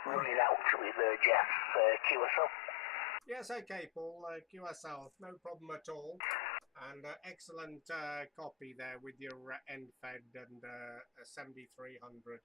running out to it there, Jeff. QSL. Yes, okay, Paul. QSL, no problem at all. And excellent copy there with your end fed and 7300.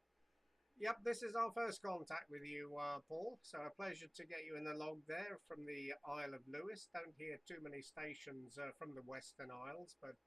Yep, this is our first contact with you, Paul. So a pleasure to get you in the log there from the Isle of Lewis. Don't hear too many stations from the Western Isles, but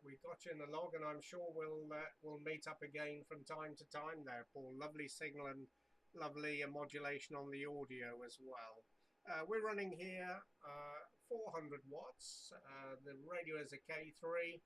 we got you in the log, and I'm sure we'll meet up again from time to time there, Paul. Lovely signal and lovely modulation on the audio as well. We're running here 400 watts. The radio is a K3.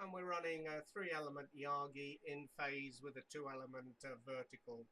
And we're running a 3-element Yagi in phase with a 2-element vertical.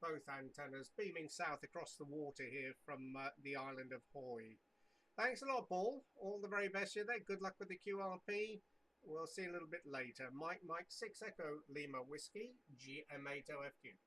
Both antennas beaming south across the water here from the island of Hoy. Thanks a lot, Paul. All the very best to you there. Good luck with the QRP. We'll see you a little bit later. Mike 6 Echo Lima Whiskey, GM8OFQ.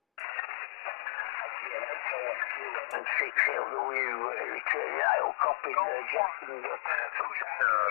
And 6 I'll copy Jeff and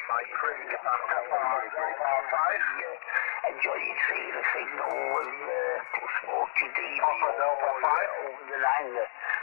Mike 3, Japan 5. Enjoying seeing the signal with plus 40 dB over the line.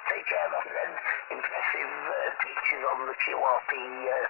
Take care, my friend. Impressive pictures on the QRP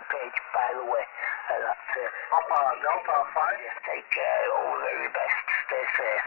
page, by the way. That's Delta 5. Take care, all the very best. Stay safe.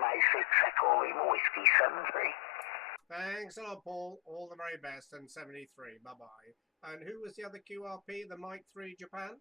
Mike 6 Echo Lima Whiskey 73. Thanks a lot, Paul. All the very best, and 73. Bye-bye. And who was the other QRP, the Mike 3 Japan?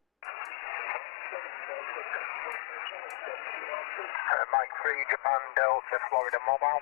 Mike 3, Japan, Delta, Florida Mobile.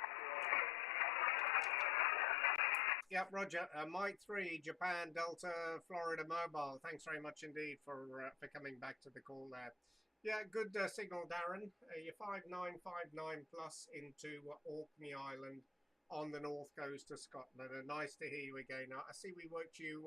Yep, Roger. Mike 3, Japan, Delta, Florida Mobile. Thanks very much indeed for coming back to the call there. Yeah, good signal, Darren. You're 5959 plus into Orkney Island on the north coast of Scotland. And nice to hear you again. I see we worked you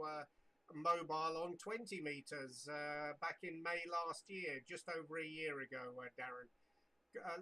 mobile on 20 meters back in May last year, just over a year ago, Darren.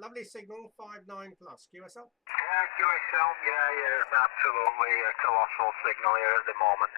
Lovely signal, 59 plus. QSL? QSL, yeah, absolutely a colossal signal here at the moment.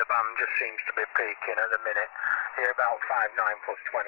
The band just seems to be peaking at the minute. Here about 59 plus 25.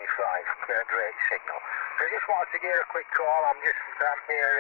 Great signal. I just wanted to give a quick call. I'm here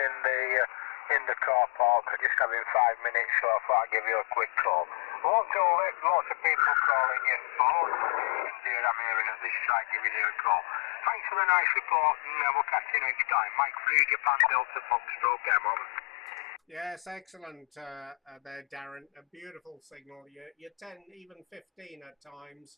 in the car park. I'm just having 5 minutes, so I thought I'd give you a quick call. Lots of people calling your phone. Indeed, I'm hearing at this site giving you a call. Thanks for the nice report, and we'll catch you next time. Mike 3, Japan, Delta, Foxtrot, Gamma. Yes, excellent there, Darren. A beautiful signal. You're 10, even 15 at times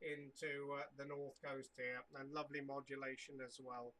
into the north coast here, and lovely modulation as well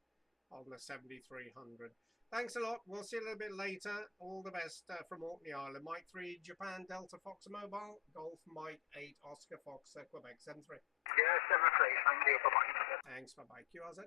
on the 7300. Thanks a lot. We'll see you a little bit later. All the best from Orkney Island. Mike 3, Japan, Delta, Fox Mobile, Golf, Mike 8, Oscar, Fox, Quebec, 73. Yeah, 73. Thank you. Bye-bye. Thanks. Bye-bye. QRZ.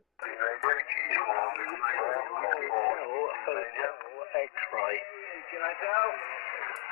X-ray.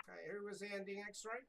Okay, who was the ending X-ray?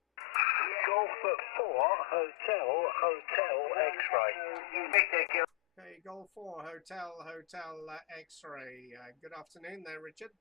Golf at 4, Hotel, X-ray. Okay, Golf 4, Hotel, X-ray. Good afternoon there, Richard.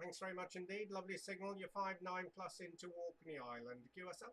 Thanks very much indeed. Lovely signal. You're 59 plus into Orkney Island. QSL?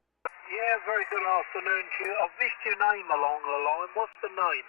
Yeah, very good afternoon to you. I've missed your name along the line. What's the name?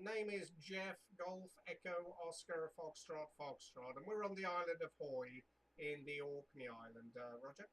Name is Jeff, Golf, Echo, Oscar, Foxtrot. And we're on the island of Hoy in the Orkney Island. Roger?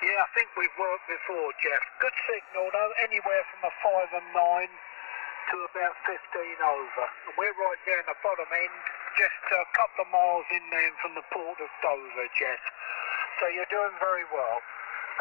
Yeah, I think we've worked before, Jeff. Good signal, though. Anywhere from a 5 and 9 to about 15 over. And we're right down the bottom end, just a couple of miles inland from the port of Dover, Jeff. So you're doing very well.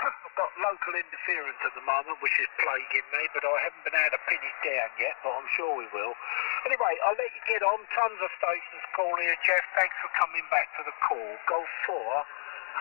I've got local interference at the moment, which is plaguing me, but I haven't been able to pin it down yet, but I'm sure we will. Anyway, I'll let you get on. Tons of stations calling you, Jeff. Thanks for coming back to the call. Golf 4,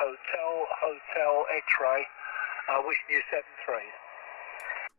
Hotel, X-ray. Wishing you 7-3.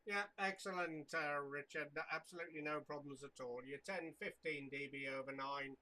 Yeah, excellent, Richard. Absolutely no problems at all. You're 10, 15 dB over 9.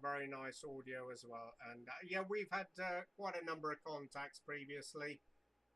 Very nice audio as well. And yeah, we've had quite a number of contacts previously.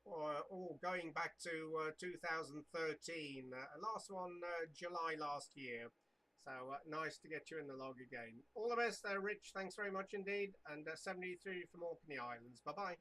All going back to 2013. Last one, July last year. So nice to get you in the log again. All the best there, Rich. Thanks very much indeed. And 73 from Orkney Islands. Bye-bye.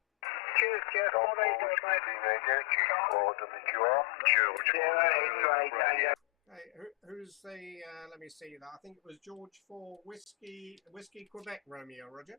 Cheers, Jeff. What are you doing, mate? Hey, who's was the, let me see that, I think it was George for Whiskey Quebec Romeo, Roger.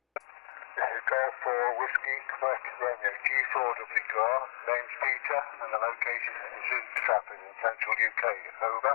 Golf for Whiskey Quebec Romeo, G4WQR, name's Peter, and the location is in traffic in central UK. Over.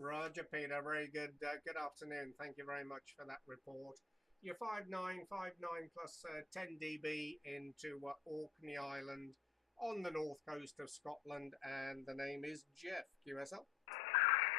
Roger, Peter, very good. Good afternoon. Thank you very much for that report. You're 5959 plus 10 dB into Orkney Island on the north coast of Scotland, and the name is Jeff, QSL.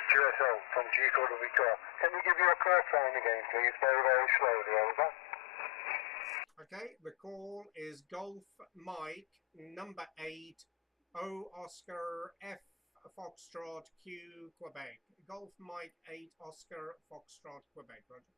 QSL from G4WQR. Can you give your call sign again, please? Very, very slowly, over. Okay, the call is Golf Mike, number 8, O Oscar F Foxtrot Q Quebec. Golf Mike 8 Oscar Foxtrot Quebec, Roger.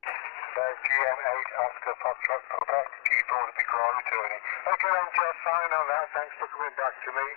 GM8 Oscar Foxtrot Quebec, G4WQR returning. Okay, I'm just fine on that. Thanks for coming back to me.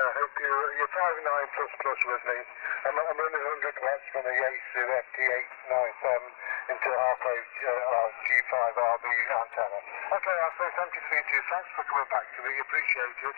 I hope you're 59 plus with me. I'm running 100 watts from the Yaesu FT897 into halfway G5RB antenna. Okay, I'll say thank you to you. Thanks for coming back to me. Appreciate it.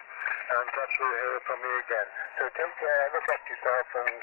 And perhaps we'll hear from you again. So take care, look after yourself, and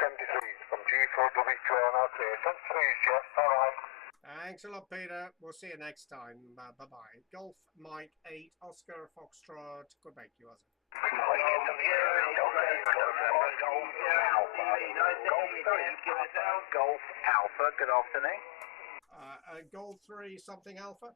73 from G4WQR and I'll say thanks to you, Jeff. Bye-bye. Thanks a lot, Peter. We'll see you next time. Bye-bye. Golf Mike 8 Oscar Foxtrot Quebec, USA. Golf Alpha, good afternoon. Golf 3 something Alpha?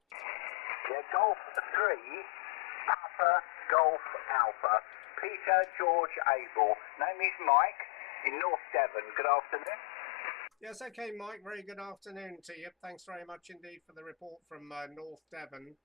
Yeah, Golf 3, Papa Golf Alpha, Peter George Abel. Name is Mike in North Devon. Good afternoon. Yes, okay, Mike. Very good afternoon to you. Thanks very much indeed for the report from North Devon.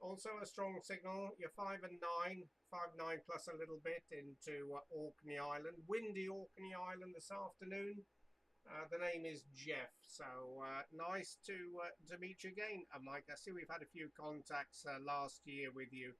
Also a strong signal. You're 5 and 9, 5-9 plus a little bit into Orkney Island. Windy Orkney Island this afternoon. The name is Jeff. So nice to meet you again, Mike. I see we've had a few contacts last year with you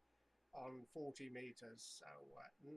on 40 meters. So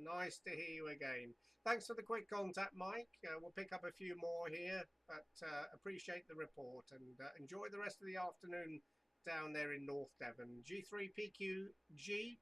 nice to hear you again. Thanks for the quick contact, Mike. We'll pick up a few more here, but appreciate the report and enjoy the rest of the afternoon down there in North Devon. G3PQG,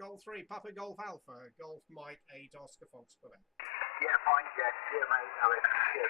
Golf 3, Papa Golf Alpha, Golf Mike 8, Oscar Fox, Quebec. Yeah, fine, Jeff. GM8OFQ.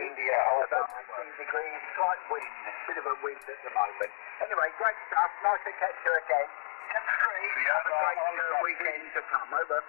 India, about 15 degrees, slight wind, bit of a wind at the moment. Anyway, great stuff. Nice to catch you again. Have a great weekend to come. Over.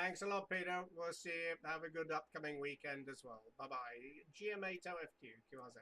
Thanks a lot, Peter. We'll see you. Have a good upcoming weekend as well. Bye-bye. GM8OFQ, QRZ.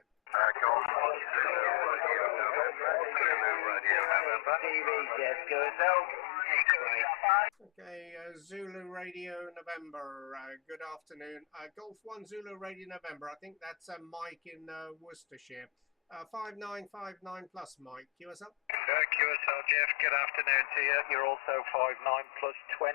Okay, Zulu Radio November. Good afternoon. Golf 1 Zulu Radio November. I think that's Mike in Worcestershire. 5959 plus, Mike. QSL? QSL, Jeff. Good afternoon to you. You're also 59 plus 20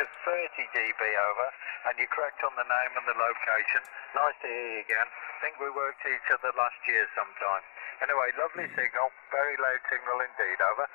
to 30 dB over, and you're correct on the name and the location. Nice to hear you again. I think we worked each other last year sometime. Anyway, lovely signal. Very loud signal indeed. Over.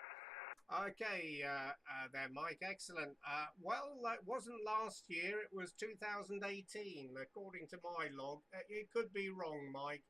Okay, there, Mike. Excellent. Well, it wasn't last year. It was 2018, according to my log. It could be wrong, Mike.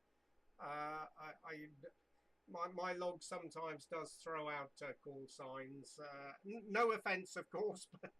My log sometimes does throw out call signs. No offence, of course, but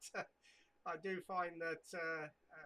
I do find that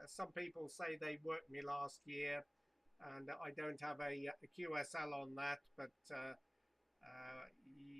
some people say they worked me last year, and I don't have a QSL on that, but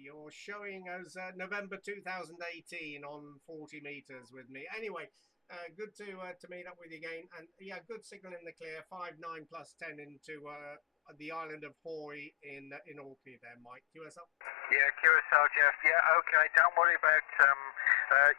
you're showing as November 2018 on 40 meters with me. Anyway, good to meet up with you again, and yeah, good signal in the clear. 5-9 plus 10 into the island of Hoy in Orkney there, Mike. QSL? Yeah, QSL, Jeff. Yeah, okay. Don't worry about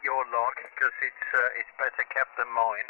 your log, because it's better kept than mine.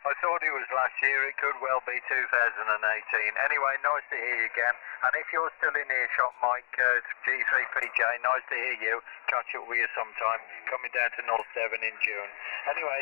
I thought it was last year. It could well be 2018. Anyway, nice to hear you again. And if you're still in earshot, Mike, G3PJ, nice to hear you. Catch up with you sometime. Coming down to North Devon in June. Anyway,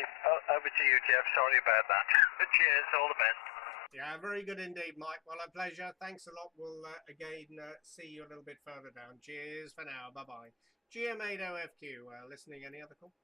over to you, Jeff. Sorry about that. Cheers. All the best. Yeah, very good indeed, Mike. Well, a pleasure. Thanks a lot. We'll again see you a little bit further down. Cheers for now. Bye-bye. GM8OFQ, listening. Any other call?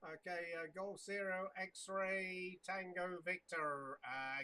Okay, Golf 0 X-Ray Tango Victor.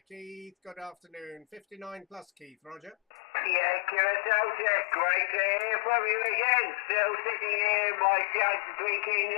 Keith, good afternoon. 59 plus, Keith. Roger. Yeah, Curacao, Jeff, great to hear from you again. Still sitting here in my shed drinking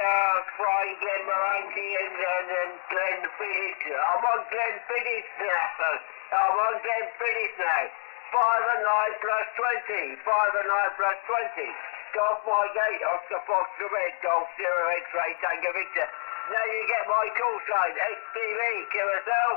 frying Glen Morangi and Glen Fiddich. I'm on Glen Fiddich now. I'm on Glen Fiddich now. 5 and 9 plus 20. 5 and 9 plus 20. Golf my gate, Oscar Fox Quebec, Golf 0 X-Ray Tango Victor. Now you get my call sign, XTV, Curacao.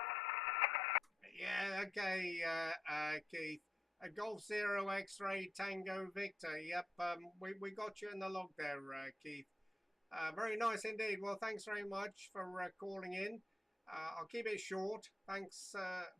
Yeah, okay, Keith. Golf 0 X-Ray Tango Victor. Yep, we got you in the log there, Keith. Very nice indeed. Well, thanks very much for calling in. I'll keep it short. Thanks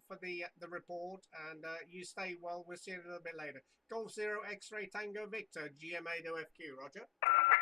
for the report, and you stay well. We'll see you a little bit later. Golf 0 X-Ray Tango Victor, GM8OFQ, Roger.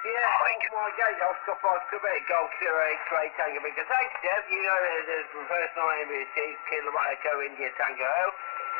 Yeah, my gate, Oscar Fox Quebec, Golf 0 X-Ray Tango Victor. Thanks, Jeff. You know the first name is Kilo Echo India Tango.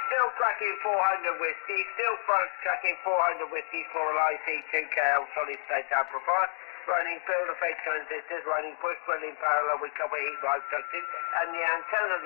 Still cracking 400 whiskey, still cracking 400 whiskies for an IC2KL solid state amplifier, running field effect transistors, running push pull in parallel with copper heat pipe ducting, and the antenna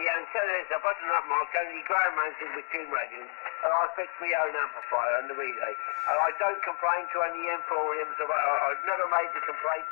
is a button up mic only ground mounted with 2 radios, and I fixed my own amplifier on the relay. And I don't complain to any emporiums about, I've never made the complaint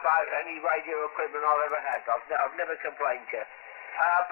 about any radio equipment I've ever had. I've never complained to you.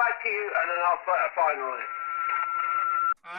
Back to you, and then I'll put a final on it.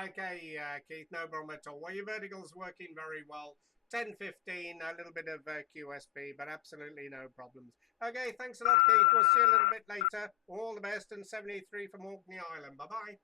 Okay, Keith, no problem at all. Well, your vertical's working very well. 10:15, a little bit of QSP, but absolutely no problems. Okay, thanks a lot, Keith. We'll see you a little bit later. All the best, and 73 from Orkney Island. Bye-bye.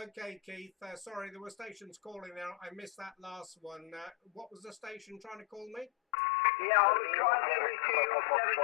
Okay, Keith. Sorry, there were stations calling now. I missed that last one. What was the station trying to call me? Yeah, I was trying to reach you. I was trying to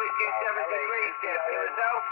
reach you 73, Jeff. Yourself?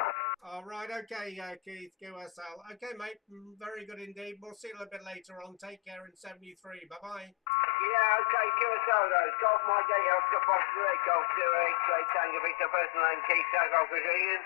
All right. Okay, Keith. QSL. Okay, mate. Very good indeed. We'll see you a little bit later on. Take care in 73. Bye-bye. Yeah, okay, QSL though. Golf my gate, Oscar Fox Golf 0 X-Ray Tango Victor, personal name Keith Golf Brazilian.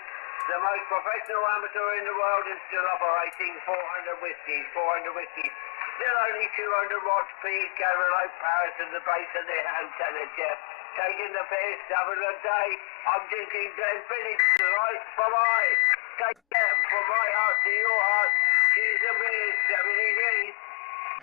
The most professional amateur in the world and still operating 400 whiskies. Still only 200 watts speed, carrying low power to the base of the antenna, Jeff. Taking the piss, having a day. I'm drinking Glen Fiddich tonight. Bye-bye. Take care from my heart to your heart. Cheers and beers, 73.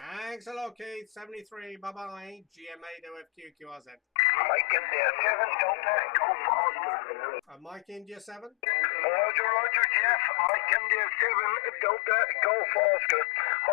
Thanks a lot, Keith. 73. Bye-bye. GM8OFQ QRZ. Mike India 7, Delta, Golf Oscar. Mike India 7. Roger, Jeff. Mike India 7, Delta, Golf Oscar.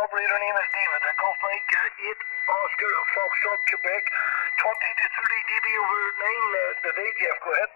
Operator name is David. Golf Mike 8, Oscar, Foxtrot, Quebec. 20 to 30 dB over 9 today, Jeff. Go ahead.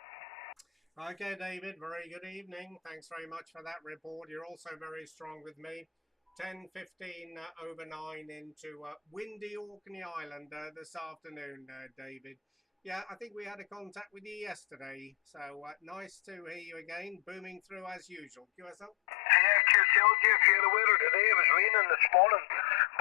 Okay, David. Very good evening. Thanks very much for that report. You're also very strong with me. 10:15 over 9 into windy Orkney Island this afternoon, David. Yeah, I think we had a contact with you yesterday, so nice to hear you again, booming through as usual. QSL? Yeah, QSL, Jeff, you had a weather today. It was raining this morning,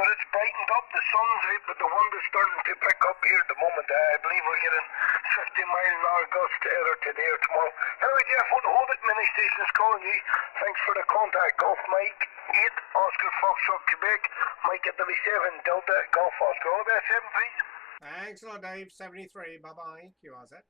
but it's brightened up. The sun's out, but the wind is starting to pick up here at the moment. I believe we're getting 50-mile-an-hour gusts either today or tomorrow. Anyway, Jeff, hold it, many stations calling you. Thanks for the contact. Golf Mike 8, Oscar Foxtrot, Quebec. Mike at 37, Delta, Golf Oscar. All the best, 7, please. Thanks a lot, Dave. 73. Bye-bye. QRZ.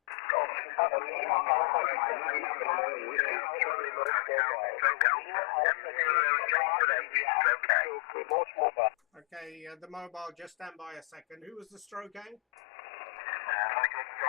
Okay, the mobile, just stand by a second. Who was the stroke, eh? Good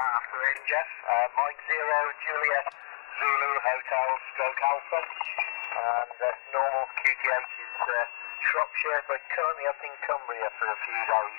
afternoon, Jeff. Mike 0, Juliet, Zulu, Hotel, Stroke Alpha. And normal QTH is Shropshire, but currently up in Cumbria for a few days.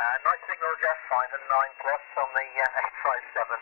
Nice signal, Jeff, 5 and 9 plus on the 857.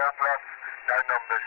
All plus, no numbers.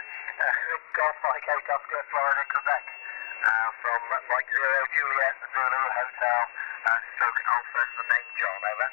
Golf Mike 8 Oscar, Florida, Quebec. From Mike 0, Juliet, Zulu, Hotel, Stroke Alpha, the name John, over.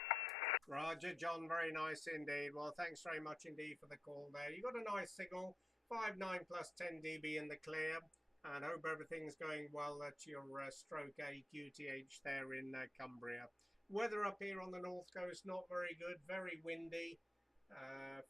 Roger, John, very nice indeed. Well, thanks very much indeed for the call there. You got a nice signal, 5.9 plus 10 dB in the clear, and hope everything's going well at your stroke A QTH there in Cumbria. Weather up here on the north coast, not very good, very windy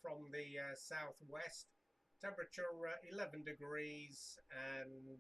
from the southwest. Temperature 11 degrees, and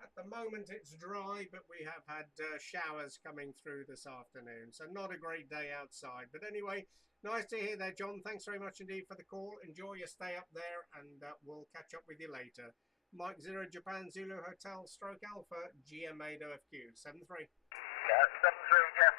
at the moment it's dry, but we have had showers coming through this afternoon, so not a great day outside. But anyway, nice to hear that, John. Thanks very much indeed for the call. Enjoy your stay up there, and we'll catch up with you later. Mike 0 Japan Zulu Hotel Stroke Alpha GM8OFQ 73. Yeah, 73, Jeff.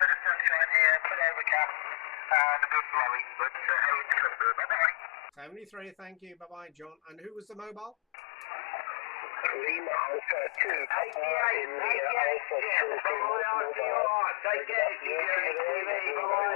Bit of sunshine here, bit overcast, and a bit blowing, but everything's going good. Bye-bye. 73, thank you. Bye-bye, John. And who was the mobile? Lima Alpha 2, Papa India Alpha 2, Take care,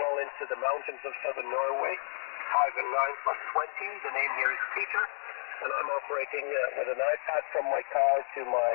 well into the mountains of southern Norway. 5 and 9 plus 20. The name here is Peter, and I'm operating with an iPad from my car to my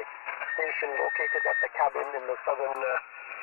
station located at the cabin in the southern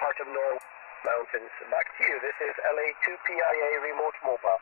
part of Norway mountains. Back to you. This is LA2PIA remote mobile.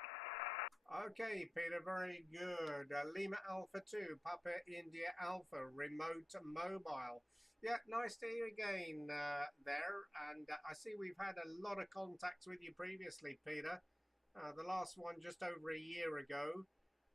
Okay, Peter, very good. Lima Alpha 2, Papa India Alpha, remote mobile. Yeah, nice to hear you again there. And I see we've had a lot of contacts with you previously, Peter. The last one just over a year ago.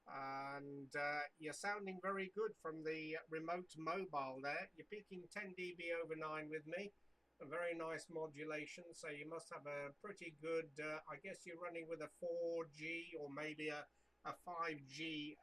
And you're sounding very good from the remote mobile there. You're peaking 10 dB over 9 with me. A very nice modulation, so you must have a pretty good, I guess you're running with a 4G or maybe a 5G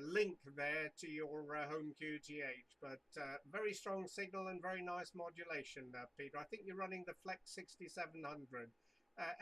link there to your home QTH, but very strong signal and very nice modulation, Peter. I think you're running the Flex 6700.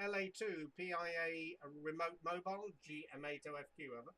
LA2 PIA remote mobile GM8OFQ, over.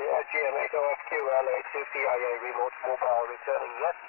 Yeah, GM8OFQ, LA2 PIA remote mobile returning, yes.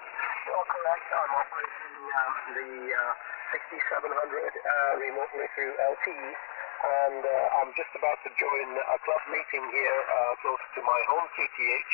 All correct. I'm operating the 6700 remotely through LTE, and I'm just about to join a club meeting here close to my home QTH.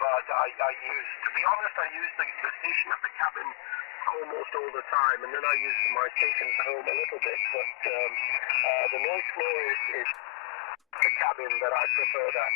But I use, to be honest, I use the station at the cabin almost all the time, and then I use my station at home a little bit. But the noise floor is the cabin that I prefer that.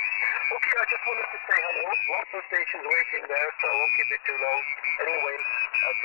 Okay, I just wanted to say hello. Lots of stations waiting there, so I won't keep it too long. Anyway,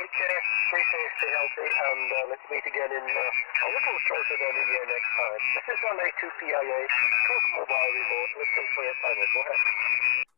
take care, stay safe, stay healthy, and let's meet again in a little shorter than a year next time. This is LA2PIA, Stroke Mobile Remote. Listen for your timer. Go ahead.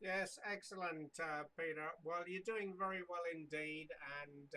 Yes, excellent, Peter. Well, you're doing very well indeed, and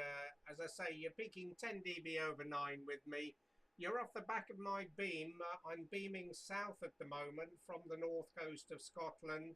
as I say, you're peaking 10 dB over 9 with me. You're off the back of my beam. I'm beaming south at the moment from the north coast of Scotland,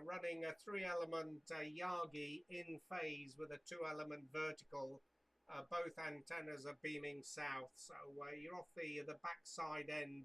running a 3-element Yagi in phase with a 2-element vertical. Both antennas are beaming south, so you're off the backside end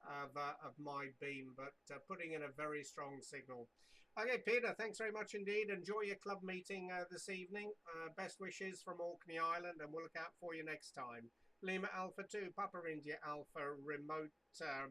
of my beam, but putting in a very strong signal. Okay, Peter, thanks very much indeed. Enjoy your club meeting this evening. Best wishes from Orkney Island, and we'll look out for you next time. Lima Alpha 2, Papa India Alpha, remote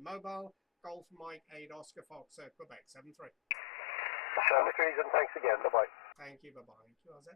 mobile, Golf Mike 8 Oscar Fox, Quebec 73. 73, and thanks again. Bye-bye. Thank you, bye-bye. QRZ.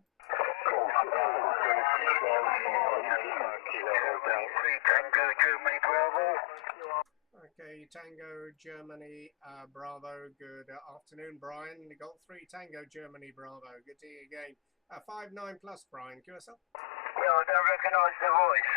Okay, Tango Germany Bravo, good afternoon, Brian. Golf 3 Tango Germany Bravo, good to hear you again. 5-9 plus, Brian, QSL. No, I don't recognise the voice.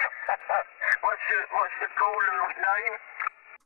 What's the caller's name?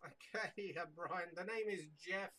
Okay, Brian, the name is Jeff.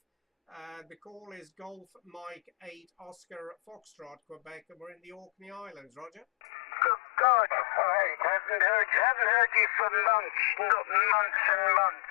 The call is Golf Mike 8 Oscar Foxtrot, Quebec, and we're in the Orkney Islands. Roger? Good God, I haven't heard you for months, not months and months.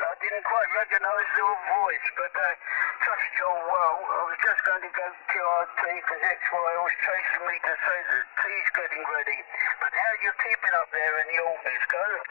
I didn't quite recognise your voice, but trust you're well. I was just going to go to RT because XY was chasing me to say that tea's getting ready. But how are you keeping up there in the Orkneys, girl?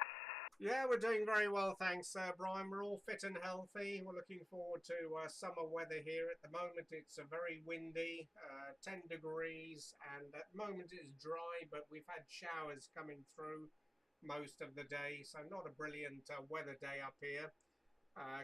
Yeah, we're doing very well, thanks, Brian. We're all fit and healthy. We're looking forward to summer weather here. At the moment, it's very windy, 10 degrees, and at the moment it's dry, but we've had showers coming through most of the day, so not a brilliant weather day up here.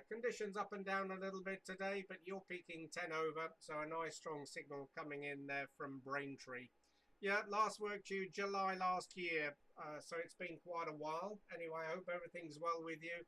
Conditions up and down a little bit today, but you're peaking 10 over, so a nice strong signal coming in there from Braintree. Yeah, last worked you July last year, so it's been quite a while. Anyway, I hope everything's well with you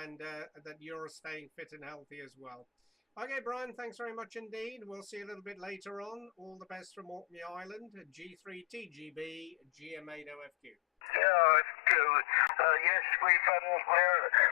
and that you're staying fit and healthy as well. Okay, Brian, thanks very much indeed. We'll see you a little bit later on. All the best from Orkney Island, G3TGB, GM8OFQ. Yeah, it's good. Yes, we're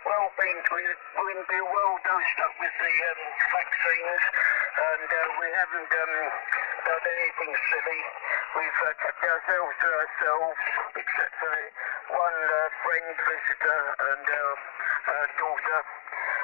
well been well dosed up with the vaccines, and we haven't done anything silly. We've kept ourselves to ourselves, except for one friend visitor and our daughter.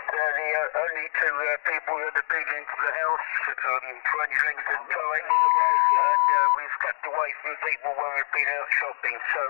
They're the only two people that have been into the house for any length of time, and we've kept away from people when we've been out shopping, so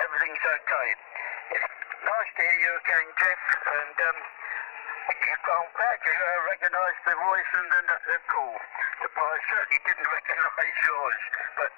everything's okay. Nice to hear you again, Jeff, and you come back, I recognise the voice and the call. But I certainly didn't recognise yours, but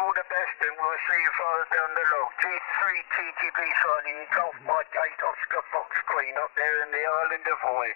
all the best, and we'll see you farther down the log. G3TGB signing Golf Mike 8 Oscar Fox Queen up there in the island of Hoy.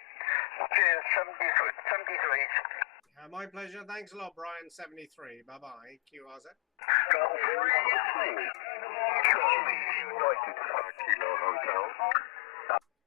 Cheers, 73s. My pleasure. Thanks a lot, Brian. 73. Bye-bye. QRZ. Golf Charlie United Kilo Hotel.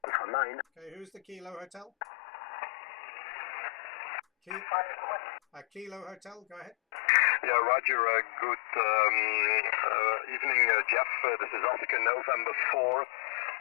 For 9. Okay, who's the Kilo Hotel? Kilo Hotel, go ahead. Yeah, Roger. Good evening, Jeff. This is Oscar November 4,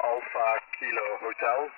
Alpha Kilo Hotel.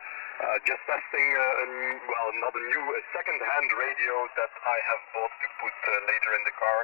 Just testing, not a new, second-hand radio that I have bought to put later in the car,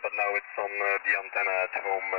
but now it's on the antenna at home.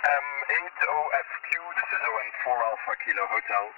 GM8OFQ, this is ON4 Alpha Kilo Hotel.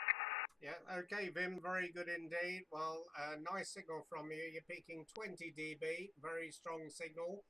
Yeah, okay, Vim, very good indeed. Well, nice signal from you. You're peaking 20 dB, very strong signal.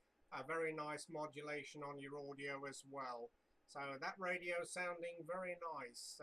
Very nice modulation on your audio as well. So that radio sounding very nice,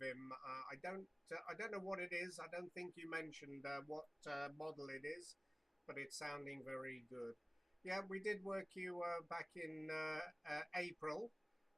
Vim. I don't know what it is. I don't think you mentioned what model it is, but it's sounding very good. Yeah, we did work you back in April.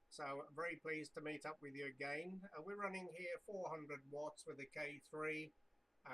So very pleased to meet up with you again. We're running here 400 watts with a K3,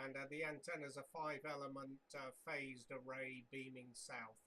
and the antenna's a 5-element phased array beaming south.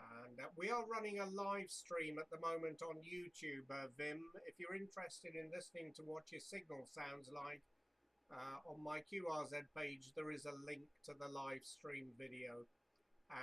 And we are running a live stream at the moment on YouTube, Vim. If you're interested in listening to what your signal sounds like, on my QRZ page there is a link to the live stream video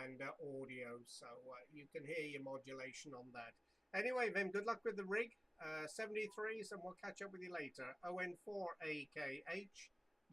and audio, so you can hear your modulation on that. Anyway, Vim, good luck with the rig. 73s, and we'll catch up with you later. ON4AKH,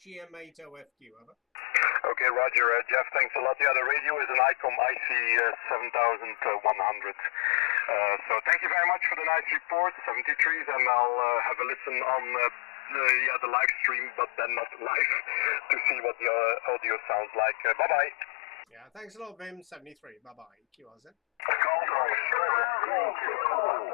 GM8OFQ, over. Okay, Roger. Jeff, thanks a lot. Yeah, the radio is an ICOM IC 7100. So thank you very much for the nice report, 73s, and I'll have a listen on the live stream, but then not live, to see what the audio sounds like. Bye-bye. Yeah, thanks a lot, Vim. 73. Bye-bye. QRZ.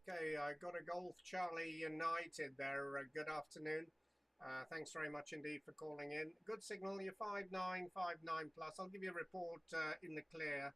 Okay, I got a Golf Charlie United there. Good afternoon. Thanks very much indeed for calling in. Good signal, you're 5959 plus. I'll give you a report in the clear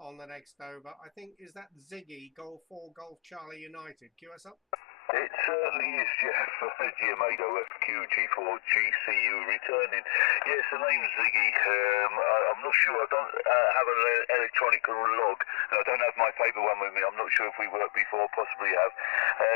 on the next over. I think, is that Ziggy, Golf 4 Golf Charlie United? QSL? It certainly is, Jeff. GM8OFQ G4 GCU returning. Yes, the name's Ziggy. I'm not sure. I don't have an electronic log. I don't have my paper one with me. I'm not sure if we worked before. Possibly have.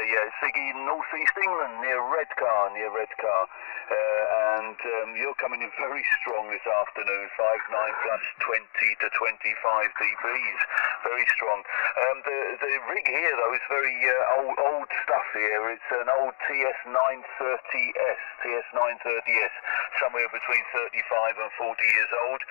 Yeah, Ziggy, North East England, near Redcar. And you're coming in very strong this afternoon. 5.9 plus 20 to 25 dBs. Very strong. The rig here, though, is very old stuff here. It's an old TS930S, somewhere between 35 and 40 years old,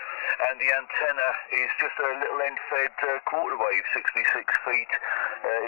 and the antenna is just a little end-fed quarter wave, 66 feet.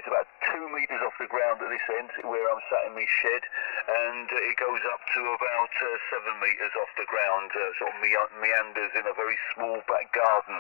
It's about 2 meters off the ground at this end where I'm sat in my shed, and it goes up to about 7 meters off the ground, sort of meanders in a very small back garden.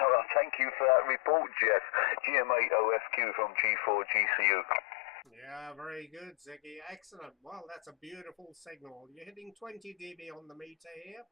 So I thank you for that report, Jeff. GM8OFQ from G4 GCU. Yeah, very good, Ziggy. Excellent. Well, that's a beautiful signal. You're hitting 20 dB on the meter here,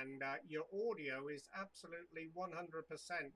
and your audio is absolutely 100%.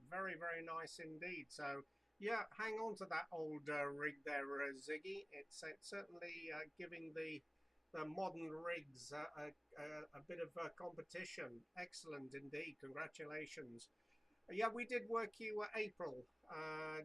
Very, very nice indeed. So, yeah, hang on to that old rig there, Ziggy. It's certainly giving the modern rigs a bit of competition. Excellent indeed. Congratulations. Yeah, we did work you April,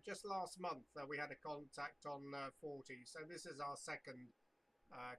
just last month. We had a contact on 40, so this is our second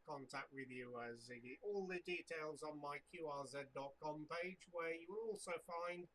contact with you, Ziggy. All the details on my QRZ.com page, where you will also find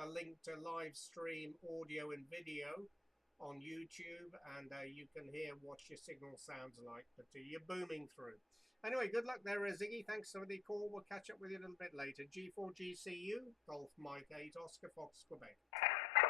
a link to live stream audio and video on YouTube, and you can hear what your signal sounds like, but you're booming through. Anyway, good luck there, Ziggy. Thanks for the call. We'll catch up with you a little bit later. G4GCU, Golf Mike 8, Oscar Fox, Quebec.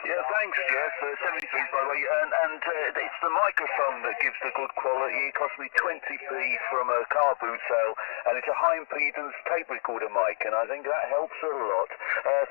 Yeah, thanks, Jeff. 73, by the way. And it's the microphone that gives the good quality. It cost me 20p from a car boot sale, and it's a high impedance tape recorder mic, and I think that helps a lot.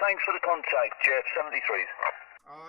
Thanks for the contact, Jeff. 73s.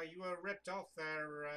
You were ripped off there,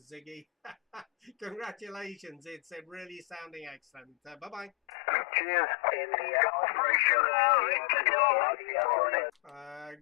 Ziggy. Congratulations. It's really sounding excellent. Bye-bye. Cheers.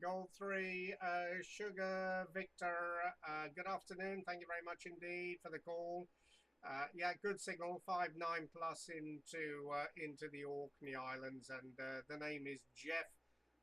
Gold 3, Sugar Victor. Good afternoon. Thank you very much indeed for the call. Yeah, good signal. 5.9 plus into the Orkney Islands, and the name is Jeff.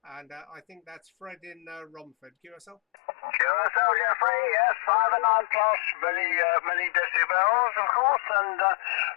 And I think that's Fred in Romford. QSL? QSL, Jeffrey, yes, 5 and 9 plus, many decibels, of course, and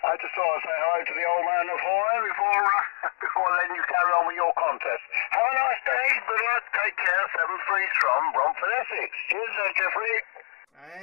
I just thought I'd say hi to the old man of Hawaii before letting you carry on with your contest. Have a nice day, good luck, take care, 7-3 from Romford, Essex. Cheers, Jeffrey.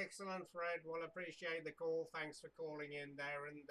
Excellent, Fred. Well, appreciate the call. Thanks for calling in there. And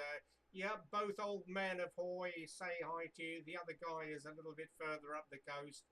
yeah, both old men of Hawaii say hi to you. The other guy is a little bit further up the coast.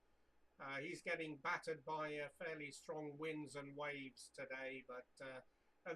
He's getting battered by fairly strong winds and waves today, but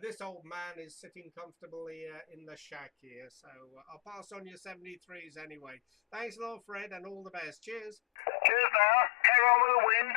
this old man is sitting comfortably in the shack here, so I'll pass on your 73s anyway. Thanks a lot, Fred, and all the best. Cheers. Cheers now. Carry on with the wind.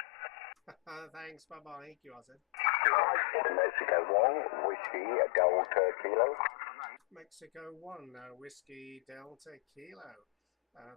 Thanks. Bye-bye. QRZ. Mexico 1, Whiskey, Delta Kilo. Mexico 1, Whiskey Delta Kilo.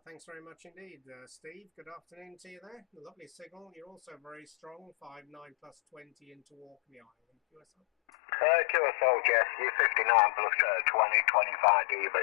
Thanks very much indeed, Steve. Good afternoon to you there. Lovely signal. You're also very strong. 5.9 plus 20 into Orkney Island. QSL? QSL, Jeff, U59 plus 20, 25 dB.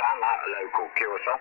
Sound like a local QSL.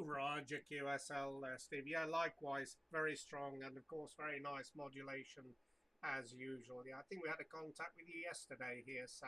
Roger, QSL, Steve. Yeah, likewise. Very strong, and of course, very nice modulation as usual. Yeah, I think we had a contact with you yesterday here, so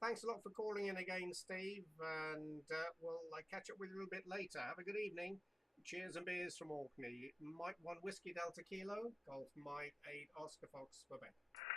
thanks a lot for calling in again, Steve, and we'll catch up with you a little bit later. Have a good evening. Cheers and beers from Orkney. Mike 1 Whiskey Delta Kilo, Golf Mike 8 Oscar Fox, Quebec.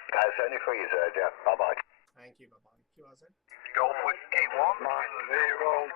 73s, Jeff. Bye-bye. Thank you. Bye-bye. QRZ? Golf Whiskey 1, 0,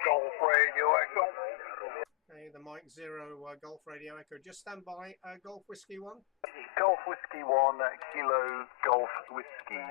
Golf Radio Echo. Okay, the Mike 0 Golf Radio Echo. Just stand by. Golf Whiskey 1. Golf Whiskey 1, Kilo Golf Whiskey,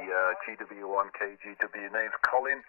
GW1 KGW. Name's Colin.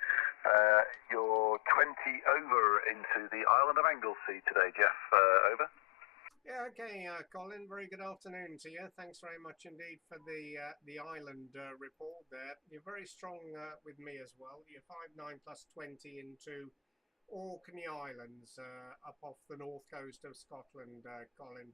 You're 20 over into the island of Anglesey today, Jeff. Over. Yeah, okay, Colin. Very good afternoon to you. Thanks very much indeed for the island report there. You're very strong with me as well. You're 5.9 plus 20 into Orkney Islands, up off the north coast of Scotland, Colin.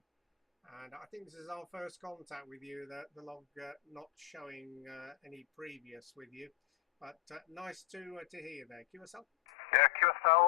And I think this is our first contact with you. The log not showing any previous with you, but nice to hear there. QSL? Yeah, QSL.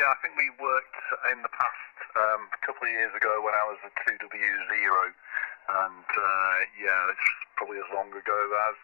Yeah, I think we worked in the past a couple of years ago when I was at 2W0, and yeah, it's probably as long ago as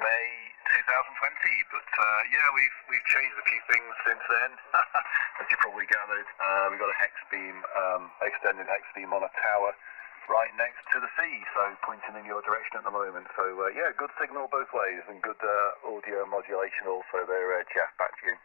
May 2020. But yeah, we've changed a few things since then. As you probably gathered, we've got a hex beam, extended hex beam on a tower right next to the sea, so pointing in your direction at the moment. So yeah, good signal both ways, and good audio modulation also there, Jeff. Back to you.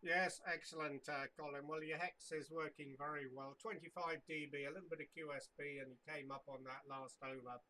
Yes, excellent, Colin. Well, your hex is working very well. 25 dB, a little bit of QSB, and you came up on that last over,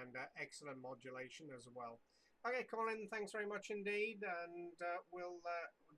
and excellent modulation as well. Okay, Colin, thanks very much indeed, and we'll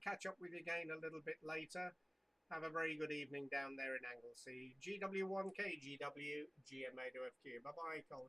catch up with you again a little bit later. Have a very good evening down there in Anglesey. GW1KGW, GM8OFQ. Bye-bye, Colin.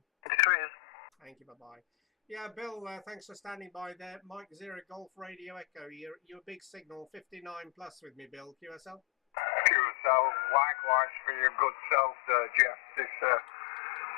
Thank you, bye-bye. Yeah, Bill, thanks for standing by there. Mike 0 Golf Radio Echo. You're a big signal, 59 plus with me, Bill. QSL? QSL, likewise for your good self, Jeff, this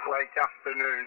late afternoon.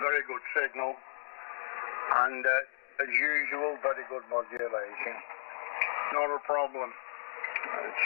Very good signal. And as usual, very good modulation. Not a problem.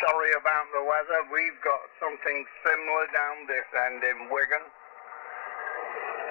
Sorry about the weather. We've got something similar down this end in Wigan.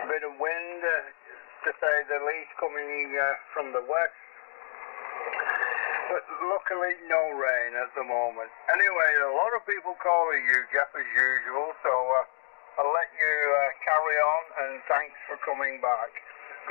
A bit of wind, to say the least, coming from the west. but luckily no rain at the moment. Anyway, a lot of people calling you, Jeff, as usual, so I'll let you carry on, and thanks for coming back.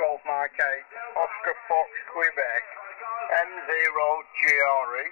Golf Mike 8, Oscar Fox, Quebec, M0GRE,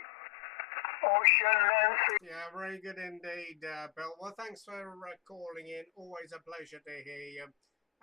Ocean Nancy. Yeah, very good indeed, Bill. Well, thanks for calling in. Always a pleasure to hear you.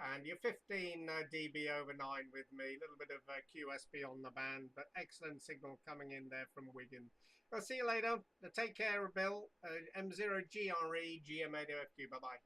And you're 15 dB over 9 with me. A little bit of QSP on the band, but excellent signal coming in there from Wigan. I'll see you later. Take care, Bill. M0GRE, GM8OFQ. Bye-bye.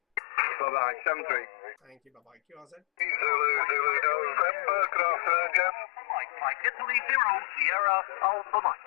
Bye-bye, 7-3. Thank you. Bye-bye. QRZ. Zulu November, good afternoon, Jeff. Mike, Italy 0, Sierra Alpha Mike.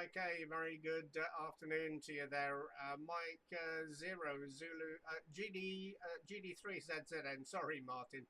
Okay, very good afternoon to you there, Mike 0 Zulu GD3ZZN. Sorry, Martin.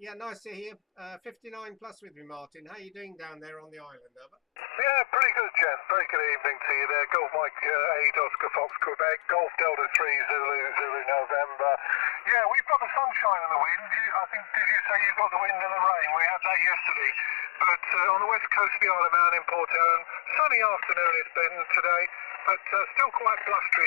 Yeah, nice to hear. 59 plus with me, Martin. How are you doing down there on the island? Over. Yeah, pretty good, Jeff. Very good evening to you there. Golf Mike 8 Oscar Fox Quebec, Golf Delta 3 Zulu November. Yeah, we've got the sunshine and the wind. I think, did you say you've got the wind and the rain? We had that yesterday. But on the west coast of the Isle of Man in Port Ellen, sunny afternoon it's been today, but still quite blustery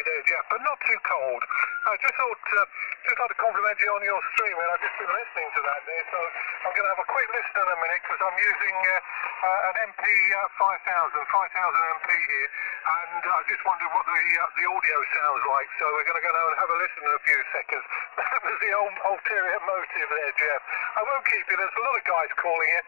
there, Jeff, but not too cold. I just thought, just like to compliment you on your stream, and I've just been listening to that there, so I'm going to have a quick listen in a minute, because I'm using an MP 5000 MP here, and I just wondered what the audio sounds like, so we're going to go now and have a listen in a few seconds. That was the ulterior motive there, Jeff. I won't keep you, there's a lot of guys calling you.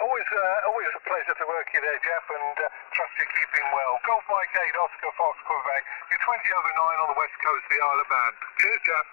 Always a pleasure to work you there, Jeff, and trust you're keeping well. Golf Mike 8 Oscar Fox Quebec, you're 20 over 9 on the west coast of the Isle of Man. Cheers, Jeff.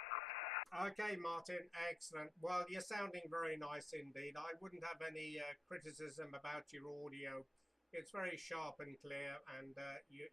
Okay, Martin, excellent. Well, you're sounding very nice indeed. I wouldn't have any criticism about your audio. It's very sharp and clear, and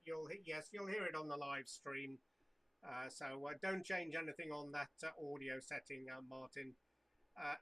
you'll hear it on the live stream. So don't change anything on that audio setting, Martin.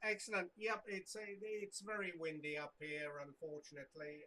Excellent. Yep, it's very windy up here, unfortunately,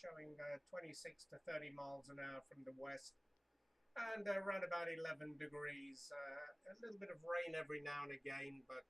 showing 26 to 30 miles an hour from the west, and around about 11 degrees. A little bit of rain every now and again, but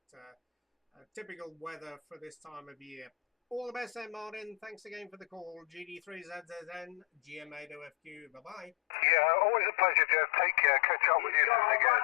typical weather for this time of year. All the best then, Martin. Thanks again for the call. GD3ZZN, GM8OFQ. Bye-bye. Yeah, always a pleasure, Jeff. Take care. Catch up with you soon again.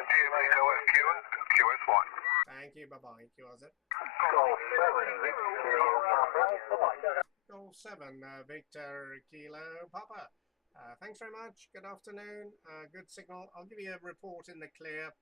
GM8OFQ and QS1. Thank you. Bye-bye. QRZ. Golf 7, Victor Kilo Papa. Thanks very much. Good afternoon. Good signal. I'll give you a report in the clear,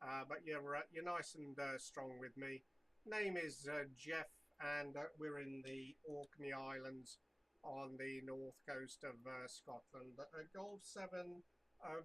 but you're nice and strong with me. Name is Jeff, and we're in the Orkney Islands on the north coast of Scotland. Golf 7,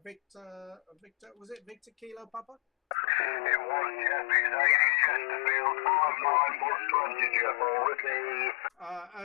Victor, was it Victor Kilo Papa? It was, Jeff.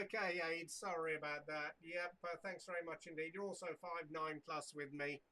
Okay, Aid, sorry about that. Yep, thanks very much indeed. You're also 5'9" plus with me.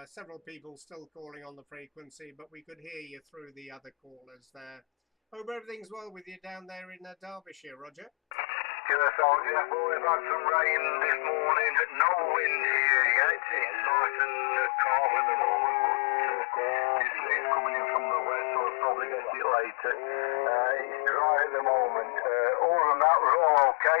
Several people still calling on the frequency, but we could hear you through the other callers there. Hope everything's well with you down there in Derbyshire, Roger. QSL, Jeff, we've had some rain this morning, no wind here yet. It's nice and calm at the moment, but it's coming in from the west, so we'll probably get it later. It's dry at the moment. Other than that, we're all okay.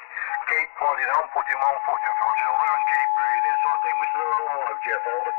Keep plodding on, putting one foot in front of the other and keep breathing, so I think we're still alive, Jeff, over.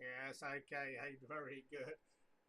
Yes, okay, hey, very good.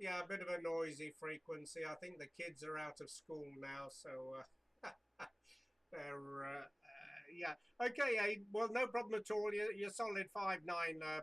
Yeah, a bit of a noisy frequency. I think the kids are out of school now, so they're yeah. Okay, Aid. Well, no problem at all. You're solid 5'9"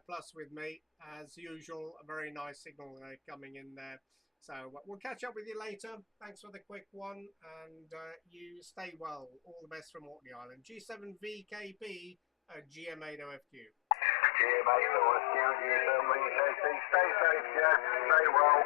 plus with me as usual. A very nice signal coming in there. So we'll catch up with you later. Thanks for the quick one, and you stay well. All the best from Orkney Island. G7VKP, GM8OFQ. GM8OFQ, G7VKP. Stay safe, Jeff. Stay well.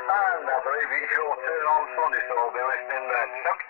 And I believe it's your turn on Sunday, so I'll be listening then. Thanks,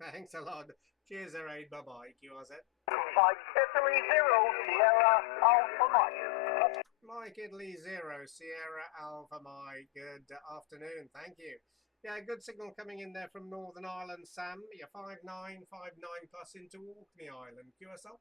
Thanks a lot. Cheers, Aid. Bye-bye. QRZ. Mike Italy 0, Sierra Alpha Mike. Mike Italy 0, Sierra Alpha Mike. Good afternoon. Thank you. Yeah, good signal coming in there from Northern Ireland, Sam. You're 5'9", 5'9" plus into Orkney Island. QSL?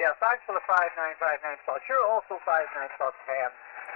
Yeah, thanks for the 5'9", 5'9" plus. You're also 5'9" plus.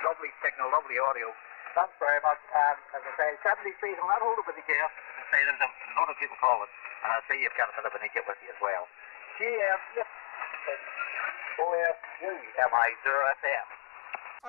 Lovely signal, lovely audio. Thanks very much. As I say, 73 is not hold up with the gear. say there's a lot of people calling, and I see you've got a bit of an idiot with you as well. GM8OFQ, MI0FM.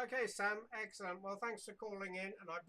Okay, Sam, excellent. Well, thanks for calling in, and I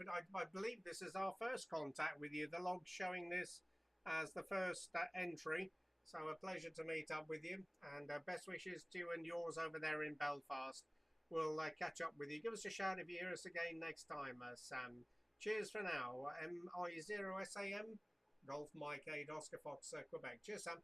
believe this is our first contact with you. The log's showing this as the first entry, so a pleasure to meet up with you, and best wishes to you and yours over there in Belfast. We'll catch up with you. Give us a shout if you hear us again next time, Sam. Cheers for now. MI0SAM, Golf Mike 8 Oscar Fox, Quebec. Cheers, Sam.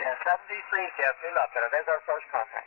Yeah, 73, Jeff. Good luck. There's our first contact.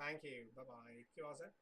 Thank you. Bye-bye. QRZ.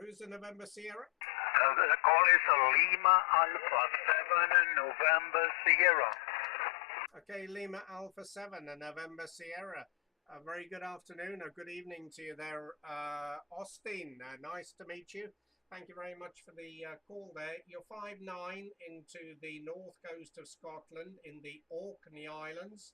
Who's the November Sierra? The call is Lima Alpha 7 November Sierra. Okay, Lima Alpha 7 and November Sierra. A very good afternoon or good evening to you there, Austin. Nice to meet you. Thank you very much for the call there. You're 5'9" into the north coast of Scotland in the Orkney Islands,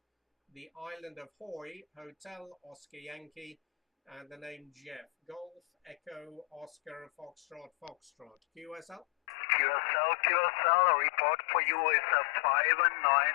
the island of Hoy, Hotel Oscar Yankee, and the name Jeff. Golf, Echo, Oscar, Foxtrot, Foxtrot. QSL? QSL, a report for you is a 5 and 9.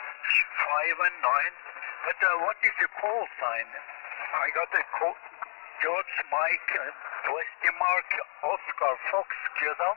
But what is your call sign? I got the call. George Mike, question mark, Oscar Fox, QSL?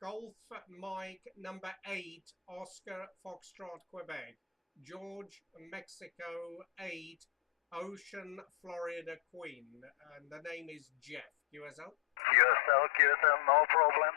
Golf Mike number 8, Oscar Foxtrot, Quebec. George, Mexico 8, Ocean, Florida, Queen. And the name is Jeff. QSL? QSL, no problem.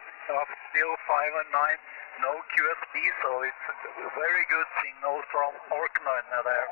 Still 5 and 9, no QSB, so it's a very good signal from Orkney there.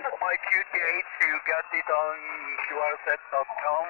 My QT8, you got it on QRZ.com,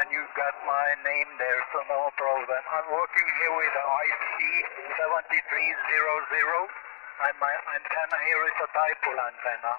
and you got my name there, so no problem. I'm working here with IC7300, and my antenna here is a dipole antenna.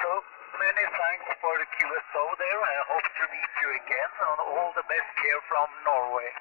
So many thanks for the QSO there. I hope to meet you again, and all the best here from Norway.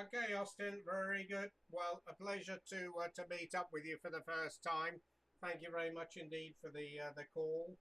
Okay, Austin, very good. Well, a pleasure to meet up with you for the first time. Thank you very much indeed for the call.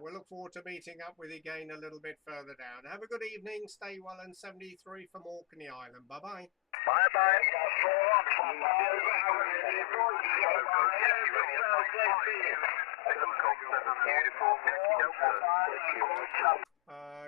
We'll look forward to meeting up with you again a little bit further down. Have a good evening. Stay well, and 73 from Orkney Island. Bye-bye. Bye-bye.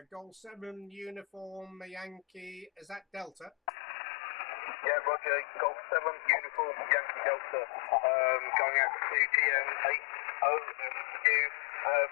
Golf 7 uniform Yankee, is that Delta? Yeah, Roger, Golf 7 uniform Yankee Delta, going out to GM8OFQ.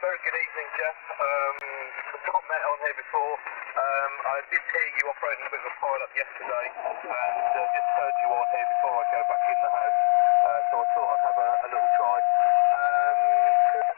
Very good evening, Jeff. I've not met on here before. I did hear you operating a bit of a pilot yesterday, and just heard you on here before I go back in the house. So I thought I'd have a little try.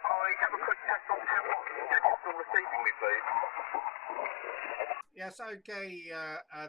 I have a quick check on camera. Can you still receiving me, please? Yes, okay,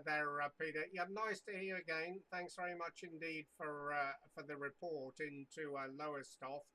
there, Peter. Yeah, nice to hear you again. Thanks very much indeed for the report into Lowestoft.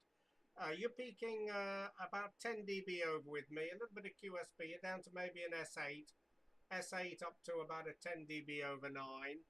You're peaking about 10 dB over with me, a little bit of QSB. You're down to maybe an S8 up to about a 10 dB over 9.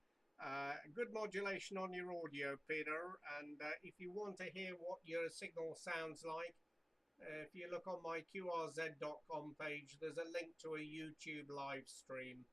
Good modulation on your audio, Peter. And if you want to hear what your signal sounds like, if you look on my QRZ.com page, there's a link to a YouTube live stream,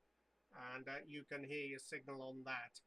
and you can hear your signal on that.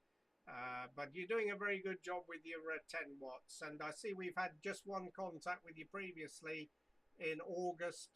But you're doing a very good job with your 10 watts, and I see we've had just one contact with you previously in August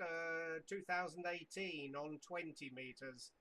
2018 on 20 meters.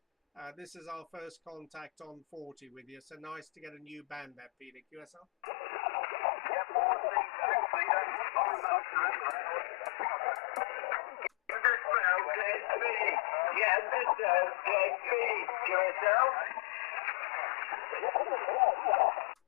This is our first contact on 40 with you, so nice to get a new band there, Peter. QSL?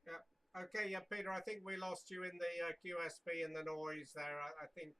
Yeah. Okay, yeah, Peter, I think we lost you in the QSB and the noise there. I think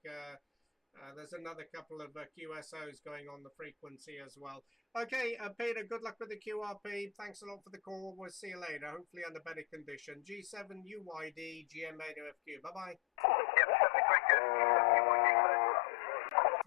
there's another couple of QSOs going on the frequency as well. Okay, Peter, good luck with the QRP. Thanks a lot for the call. We'll see you later, hopefully under better condition. G7UYD, GM8OFQ. Bye-bye.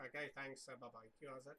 Okay, thanks. Bye-bye. QRZ.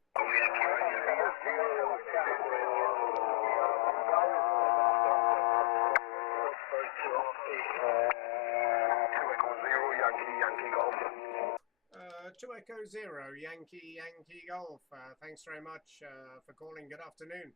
2 Echo 0, Yankee Golf. Thanks very much for calling. Good afternoon.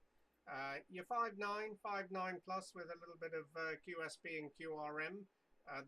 You're 59 plus with a little bit of QSB and QRM.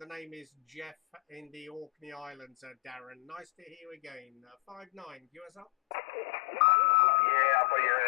The name is Jeff in the Orkney Islands, Darren. Nice to hear you again. 59, QSL? Yeah, I've got your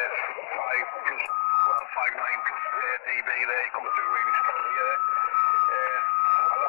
5'9" plus DB there coming through really strong, yeah.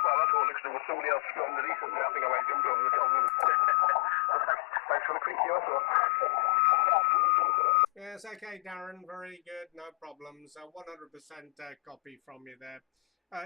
Well, I thought there was somebody else underneath us. I think I might jump over the top of them. Thanks for the quick QSL. Yes, okay, Darren. Very good. No problems. 100% copy from you there.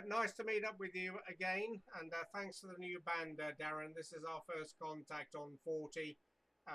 Nice to meet up with you again. And thanks for the new band, Darren. This is our first contact on 40.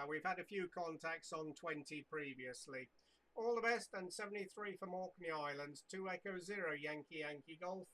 We've had a few contacts on 20 previously. All the best, and 73 from Orkney Islands, 2 Echo 0, Yankee Golf,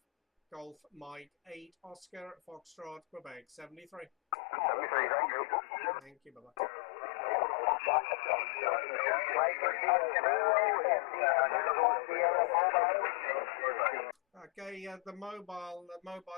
Golf Mike 8 Oscar Foxtrot Quebec, 73. 73, thank you. Thank you, bye-bye. Okay, the mobile,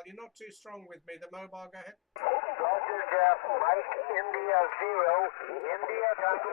you're not too strong with me. The mobile, go ahead. Roger, Jeff. Mike, India 0, India Tango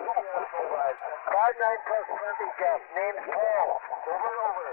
59 plus 20, Jeff. Name's Paul. Over.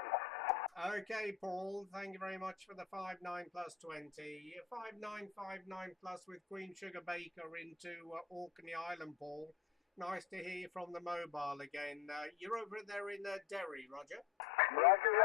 Okay, Paul, thank you very much for the 59 plus 20. 59 plus with Queen Sugar Baker into Orkney Island, Paul. Nice to hear you from the mobile again. You're over there in Derry, Roger? Roger. We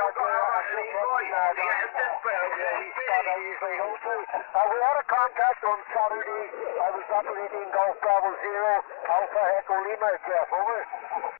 had a contact on Saturday. I was operating Golf Bravo 0, Alpha Echo Lima, Jeff. Over.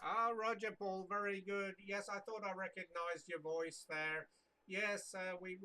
Ah, Roger, Paul, very good. Yes, I thought I recognized your voice there. Yes, we've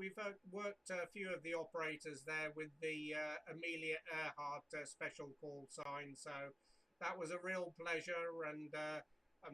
worked a few of the operators there with the Amelia Earhart special call sign, so that was a real pleasure. And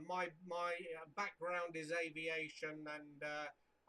my background is aviation, and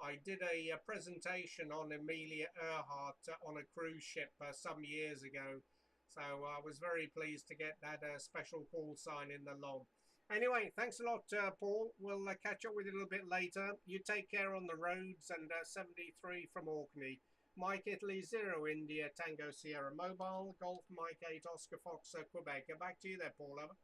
I did a presentation on Amelia Earhart on a cruise ship some years ago, so I was very pleased to get that special call sign in the log. Anyway, thanks a lot, Paul. We'll catch up with you a little bit later. You take care on the roads, and 73 from Orkney. Mike Italy 0, India Tango Sierra Mobile, Golf Mike 8 Oscar Fox Quebec. Back to you there, Paul. Over.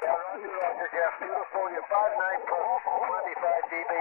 Roger, Jeff. Beautiful. You're 59 plus 25 dB.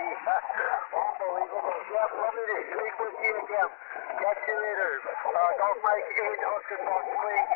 Unbelievable. Jeff, lovely to speak with you again. Catch you later. Golf Mike 8 Oscar Fox Quebec.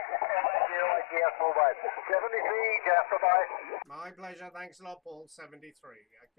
0 Mobile. 73, Jeff. Bye-bye. My pleasure. Thanks a lot, Paul. 73.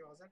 Was it?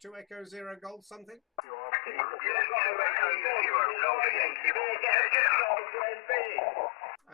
2 Echo 0 Golf something?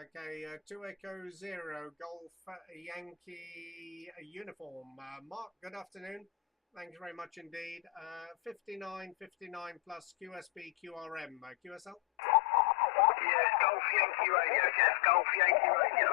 Okay, 2 Echo 0 Golf Yankee Uniform. Mark, good afternoon. Thank you very much indeed. 59 plus QSB QRM. QSL? Yeah, Golf Yankee Radio, Jeff. Golf Yankee Radio.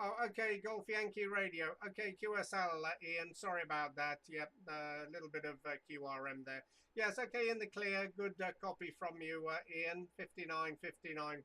Oh, okay, Golf Yankee Radio. Okay, QSL, Ian. Sorry about that. Yep, a little bit of QRM there. Yes, okay, in the clear. Good copy from you, Ian. 59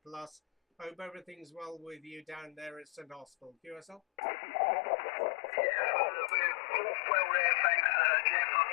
plus. Hope everything's well with you down there at St Austell. QSL? Well there, thanks, Jeff. I've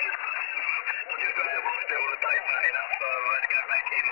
just got out of hospital today, funny enough, so I had to go back in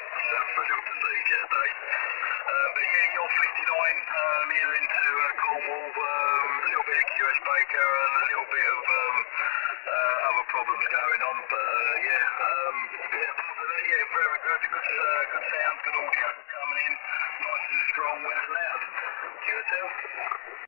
for a little procedure today. But yeah, you're 59 here into Cornwall, a little bit of QS Baker and a little bit of other problems going on, but yeah, very good, good sound, good audio coming in, nice and strong when it's loud. QSL?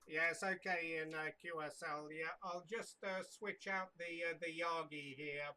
Yes, okay, in QSL. Yeah, I'll just switch out the Yagi here.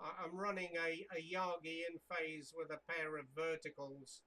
I'm running a Yagi in phase with a pair of verticals,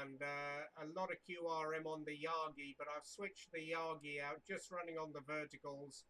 and a lot of QRM on the Yagi, but I've switched the Yagi out, just running on the verticals,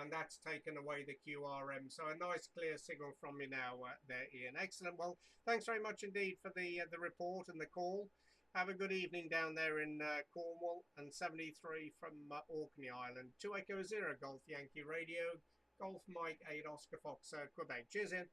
and that's taken away the QRM. So a nice clear signal from you now there, Ian. Excellent. Well, thanks very much indeed for the report and the call. Have a good evening down there in Cornwall, and 73 from Orkney Island. 2 Echo 0 Golf Yankee Radio, Golf Mike 8 Oscar Fox Quebec. Cheers, Ian.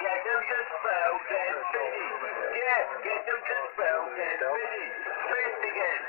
Get them to spell, get busy. Yeah, get them to spell, get busy. First again.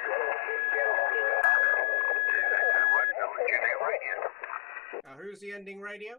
Who's the ending radio?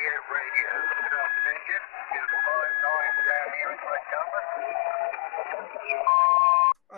Juliet Radio. Good afternoon, Jeff. You're 59 down here in Great Yarmouth.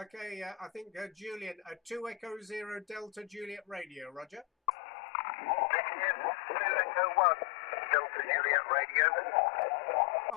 Okay, I think Juliet, 2 Echo 0 Delta Juliet Radio, Roger. 2 Echo 1 Delta Juliet Radio.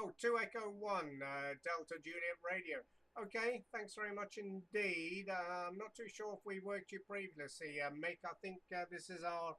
Oh, 2 Echo 1 Delta Juliet Radio. Okay, thanks very much indeed. I'm not too sure if we worked you previously, Mick. I think this is our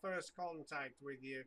first contact with you.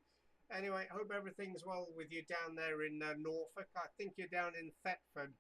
Anyway, hope everything's well with you down there in Norfolk. I think you're down in Thetford.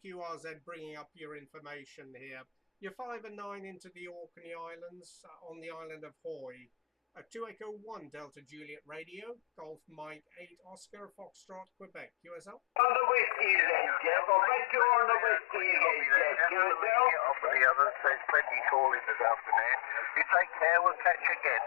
QRZ bringing up your information here. You're 5 and 9 into the Orkney Islands on the island of Hoy. 2 Echo 1 Delta Juliet Radio, Golf Mike 8 Oscar Foxtrot, Quebec, USL. On the whiskey then, Jeff. I'll make you on the whiskey again, Jeff. QSL? Off of the others, there's plenty calling this afternoon. You take care, we'll catch you again.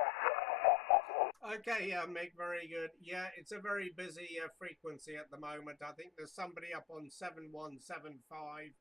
Okay, Mick, very good. Yeah, it's a very busy frequency at the moment. I think there's somebody up on 7175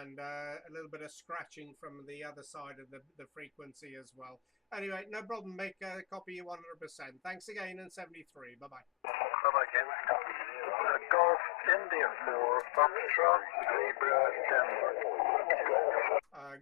and a little bit of scratching from the other side of the frequency as well. Anyway, no problem, make a copy you 100%. Thanks again, and 73. Bye-bye. Bye-bye, Ken. Golf India for Foxtrot, Zebra, Denmark.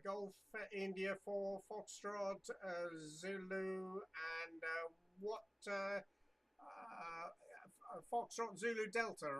Golf India for Foxtrot, Zulu, and what? Foxtrot Zulu Delta,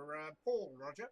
Paul, Roger.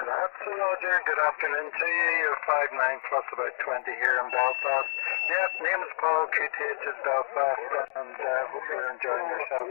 That's Roger. Good afternoon to you. You're 5'9" plus about 20 here in Belfast. Yeah, name is Paul. QTH is Belfast, and hope you're enjoying yourself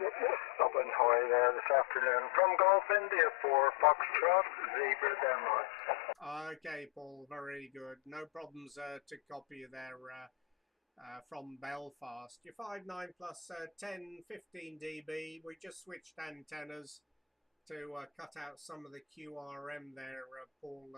up in Hoy there this afternoon. From Golf India for Foxtrot, Zebra, Denmark. Okay, Paul, very good. No problems to copy you there from Belfast. You're 5'9" plus 10, 15 dB. We just switched antennas to cut out some of the QRM there, Paul.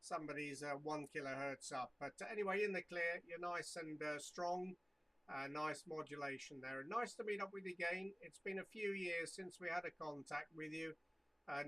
Somebody's 1 kilohertz up. But anyway, in the clear, you're nice and strong. Nice modulation there. Nice to meet up with you again. It's been a few years since we had a contact with you.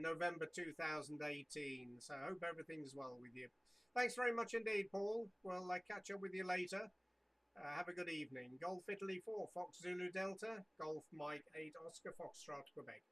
November 2018. So I hope everything's well with you. Thanks very much indeed, Paul. We'll catch up with you later. Have a good evening. Golf Italy 4, Fox Zulu Delta. Golf Mike 8, Oscar Foxtrot, Quebec.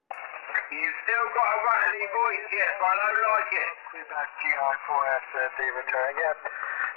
You've still got a rattly voice, Jeff. I don't like it. Quebec GI4S return. Yeah.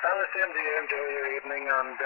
And the same to you. Enjoy your evening and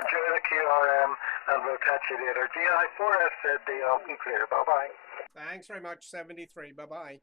enjoy the QRM, and we'll catch you later. GI4S said the off and clear. Bye-bye. Thanks very much, 73. Bye-bye.